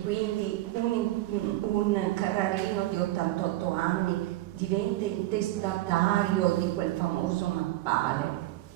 quindi un carrarino di 88 anni diventa intestatario di quel famoso mappale.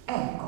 Ecco,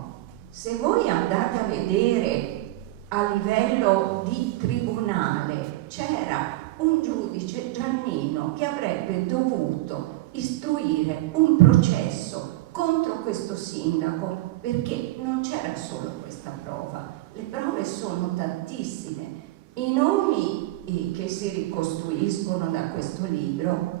se voi andate a vedere a livello di tribunale, c'era un giudice, Giannino, che avrebbe dovuto istruire un processo contro questo sindaco perché non c'era solo questa prova, le prove sono tantissime. I nomi che si ricostruiscono da questo libro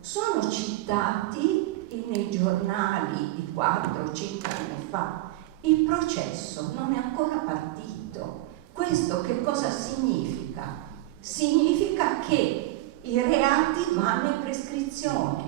sono citati nei giornali di 4 o 5 anni fa. Il processo non è ancora partito. Questo che cosa significa? Significa che i reati vanno in prescrizione.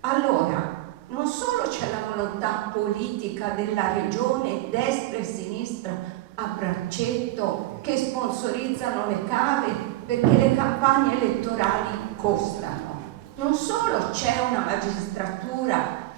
Allora, non solo c'è la volontà politica della regione, destra e sinistra a braccetto, che sponsorizzano le cave perché le campagne elettorali costano, non solo c'è una magistratura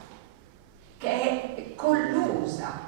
che è collusa.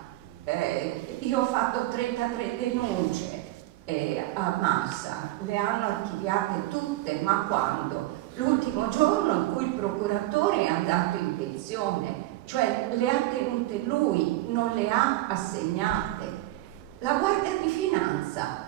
Io ho fatto 33 denunce a Massa, le hanno archiviate tutte, ma quando? L'ultimo giorno in cui il procuratore è andato in pensione, cioè le ha tenute lui, non le ha assegnate. La Guardia di Finanza,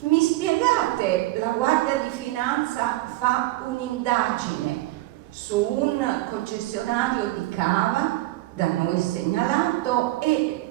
mi spiegate, la Guardia di Finanza fa un'indagine su un concessionario di cava da noi segnalato e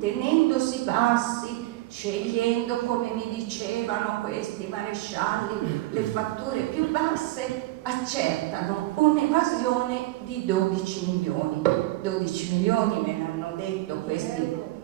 tenendosi bassi, scegliendo, come mi dicevano questi marescialli, le fatture più basse, accertano un'evasione di 12 milioni. 12 milioni me l'hanno detto questi.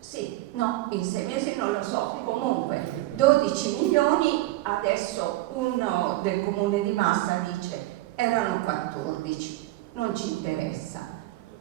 Sì, no, in 6 mesi non lo so, comunque 12 milioni, adesso uno del comune di Massa dice erano 14, non ci interessa.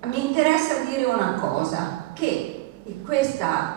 Mi interessa dire una cosa, che questa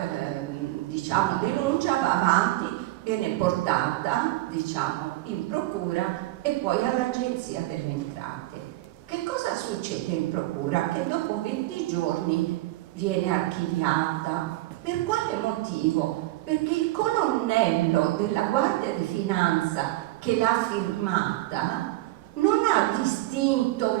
diciamo denuncia va avanti, viene portata diciamo in procura e poi all'Agenzia delle Entrate. Che cosa succede in procura? Che dopo 20 giorni viene archiviata. Per quale motivo? Perché il colonnello della Guardia di Finanza che l'ha firmata non ha distinto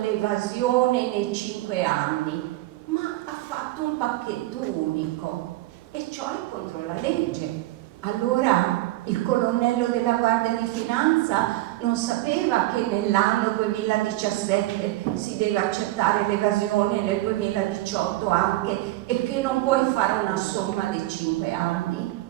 l'evasione nei 5 anni, ma ha fatto un pacchetto unico, e ciò è contro la legge. Allora il colonnello della Guardia di Finanza non sapeva che nell'anno 2017 si deve accettare l'evasione, nel 2018 anche, e che non puoi fare una somma di 5 anni?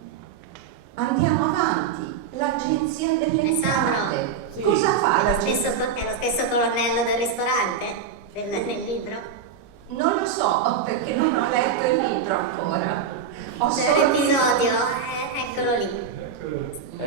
Andiamo avanti. L'Agenzia delle Entrate. Sì. Cosa fa l'Agenzia? È lo stesso colonnello del ristorante nel libro? Non lo so, perché non ho letto il libro ancora. C'è l'episodio, eccolo lì.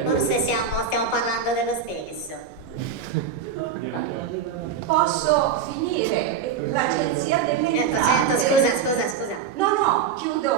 Forse stiamo parlando dello stesso. Posso finire? L'Agenzia delle Entrate. Scusa. No, chiudo.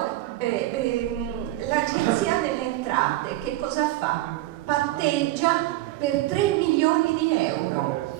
L'Agenzia delle Entrate che cosa fa? Patteggia per 3 milioni di euro.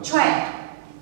Cioè,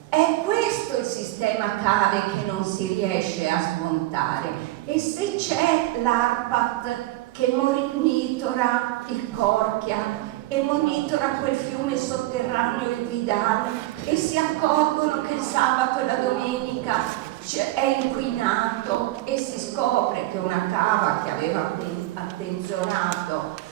è questo il sistema cave che non si riesce a smontare. E se c'è l'ARPAT che monitora il Corchia e monitora quel fiume sotterraneo, il Vidal, e si accorgono che il sabato e la domenica è inquinato e si scopre che una cava che aveva attenzionato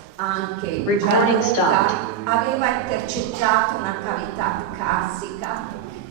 anche Gianluca aveva intercettato una cavità carsica.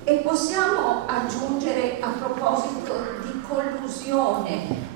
E possiamo aggiungere, a proposito di collusione,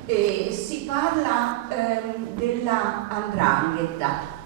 si parla della 'ndrangheta.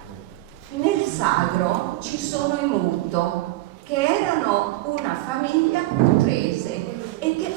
Nel Sagro ci sono i Muto, che erano una famiglia putrese e che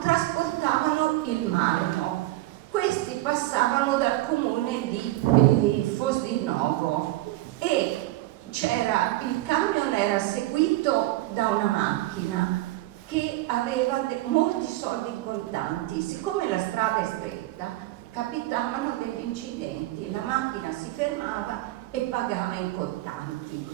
trasportavano il marmo. Questi passavano dal comune di Fosdinovo e il camion era seguito da una macchina che aveva molti soldi in contanti. Siccome la strada è stretta, capitavano degli incidenti, la macchina si fermava e pagava in contanti.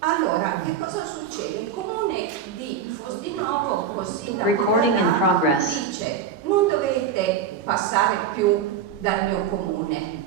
Allora, che cosa succede? Il comune di Fosdinovo, così da dice: non dovete passare più dal mio comune.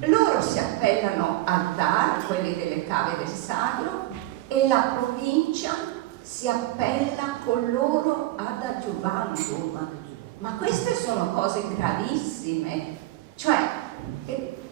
Loro si appellano al TAR, quelli delle cave del Sagro, e la provincia si appella con loro ad adjuvandum. Ma queste sono cose gravissime. Cioè,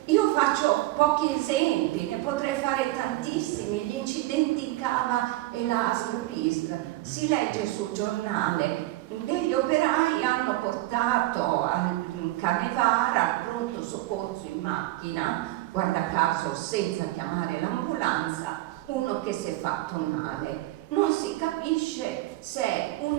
io faccio pochi esempi, ne potrei fare tantissimi. Gli incidenti in cava e la ASL-PISL. Si legge sul giornale: degli operai hanno portato al Canevara, al pronto soccorso in macchina, guarda caso senza chiamare l'ambulanza, uno che si è fatto male. Non si capisce se è un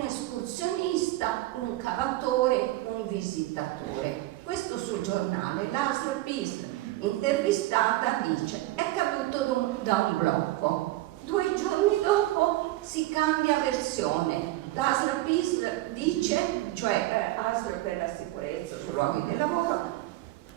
escursionista, un cavatore, un visitatore. Questo sul giornale. L'ASL-PISL intervistata dice: è caduto da un blocco. 2 giorni dopo si cambia versione. L'ASL dice, cioè ASL per la sicurezza sui luoghi di lavoro,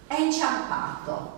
è inciampato.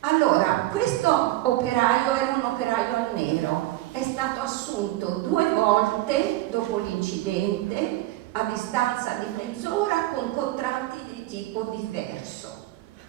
Allora, questo operaio era un operaio al nero, è stato assunto 2 volte dopo l'incidente, a distanza di mezz'ora, con contratti di tipo diverso.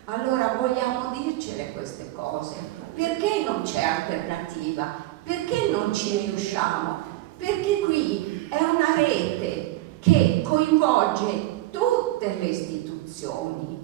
Allora vogliamo dircele queste cose? Perché non c'è alternativa? Perché non ci riusciamo? Perché qui è una rete che coinvolge tutte le istituzioni.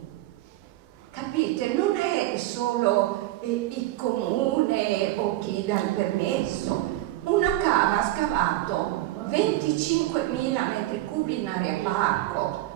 Capite? Non è solo il comune o chi dà il permesso. Una cava ha scavato 25.000 metri cubi in area parco,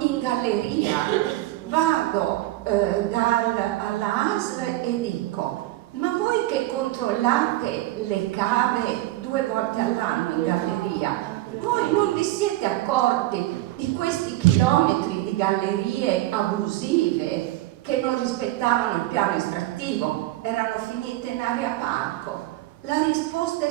in galleria. Vado alla ASL e dico: ma voi che controllate le cave 2 volte all'anno in galleria, voi non vi siete accorti di questi chilometri di gallerie abusive che non rispettavano il piano estrattivo, erano finite in area parco? La risposta è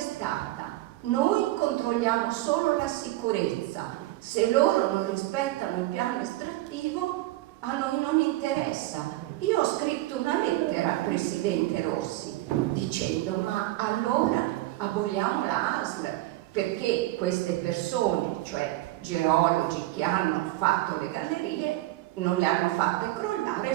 stata: noi controlliamo solo la sicurezza, se loro non rispettano il piano estrattivo a noi non interessa. Io ho scritto una lettera al presidente Rossi dicendo: ma allora aboliamo la ASL, perché queste persone, cioè geologi che hanno fatto le gallerie, non le hanno fatte crollare,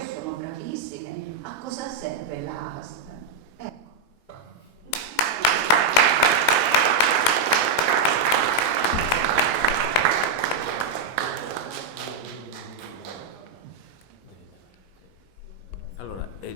sono bravissime. A cosa serve la ASL?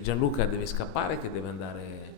Gianluca deve scappare, che deve andare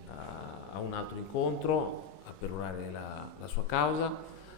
a un altro incontro a perorare la sua causa.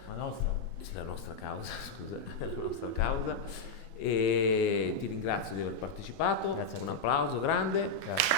La nostra causa, scusa, la nostra causa. E ti ringrazio di aver partecipato. Grazie. Un applauso grande. Grazie.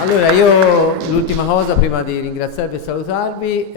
Allora, io l'ultima cosa prima di ringraziarvi e salutarvi,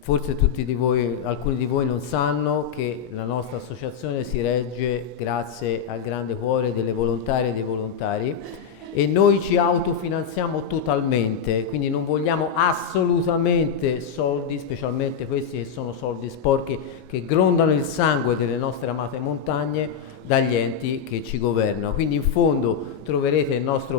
forse tutti di voi, alcuni di voi non sanno che la nostra associazione si regge grazie al grande cuore delle volontarie e dei volontari, e noi ci autofinanziamo totalmente, quindi non vogliamo assolutamente soldi, specialmente questi che sono soldi sporchi che grondano il sangue delle nostre amate montagne, dagli enti che ci governano. Quindi in fondo troverete il nostro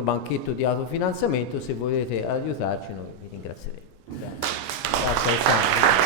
banchetto di autofinanziamento, se volete aiutarci noi vi ringrazieremo. Grazie Alessandro.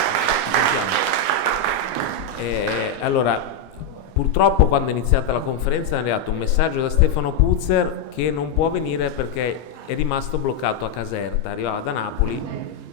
Allora, purtroppo quando è iniziata la conferenza è arrivato un messaggio da Stefano Puzzer che non può venire perché è rimasto bloccato a Caserta, arrivava da Napoli,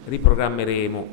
riprogrammeremo.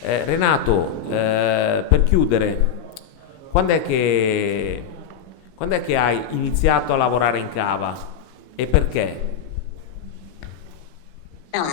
Renato, per chiudere, quando è che hai iniziato a lavorare in cava e perché? No,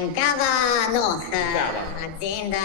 in cava no, azienda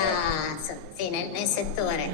sì, nel settore.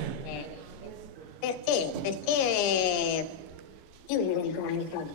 Perché? Perché io vivo di comunicazione.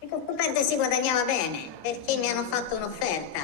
Il coperto si guadagnava bene, perché mi hanno fatto un'offerta.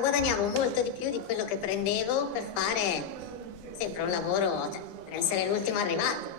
Guadagnavo molto di più di quello che prendevo per fare sempre un lavoro, cioè, per essere l'ultimo arrivato.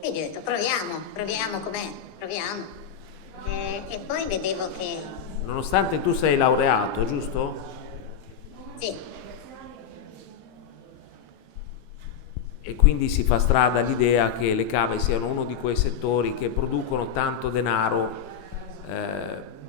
Quindi ho detto proviamo com'è, proviamo. E poi vedevo che... Nonostante tu sei laureato, giusto? Sì. E quindi si fa strada l'idea che le cave siano uno di quei settori che producono tanto denaro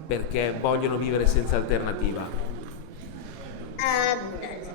perché vogliono vivere senza alternativa.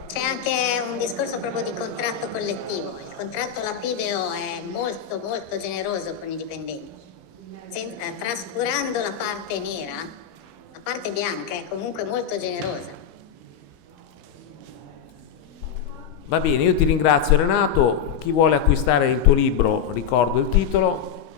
C'è anche un discorso proprio di contratto collettivo. Il contratto lapideo è molto molto generoso con i dipendenti, trascurando la parte nera, la parte bianca è comunque molto generosa. Va bene, io ti ringrazio Renato. Chi vuole acquistare il tuo libro, ricordo il titolo,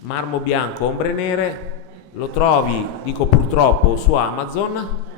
Marmo bianco, ombre nere, lo trovi, dico purtroppo, su Amazon.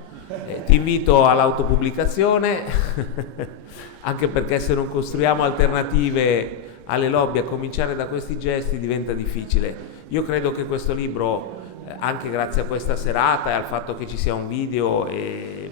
Ti invito all'autopubblicazione anche perché se non costruiamo alternative alle lobby, a cominciare da questi gesti, diventa difficile. Io credo che questo libro, anche grazie a questa serata e al fatto che ci sia un video e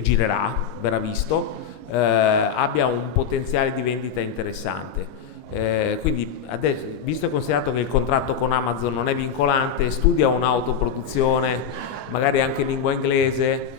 girerà, verrà visto, abbia un potenziale di vendita interessante. Quindi adesso, visto e considerato che il contratto con Amazon non è vincolante, studia un'autoproduzione, magari anche in lingua inglese,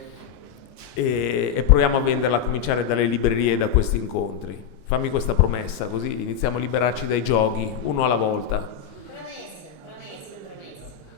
e proviamo a venderla, a cominciare dalle librerie e da questi incontri. Fammi questa promessa, così iniziamo a liberarci dai giochi, uno alla volta.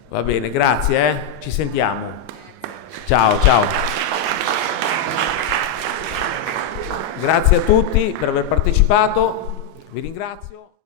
Va bene, grazie, ci sentiamo. Ciao, ciao. Grazie a tutti per aver partecipato, vi ringrazio.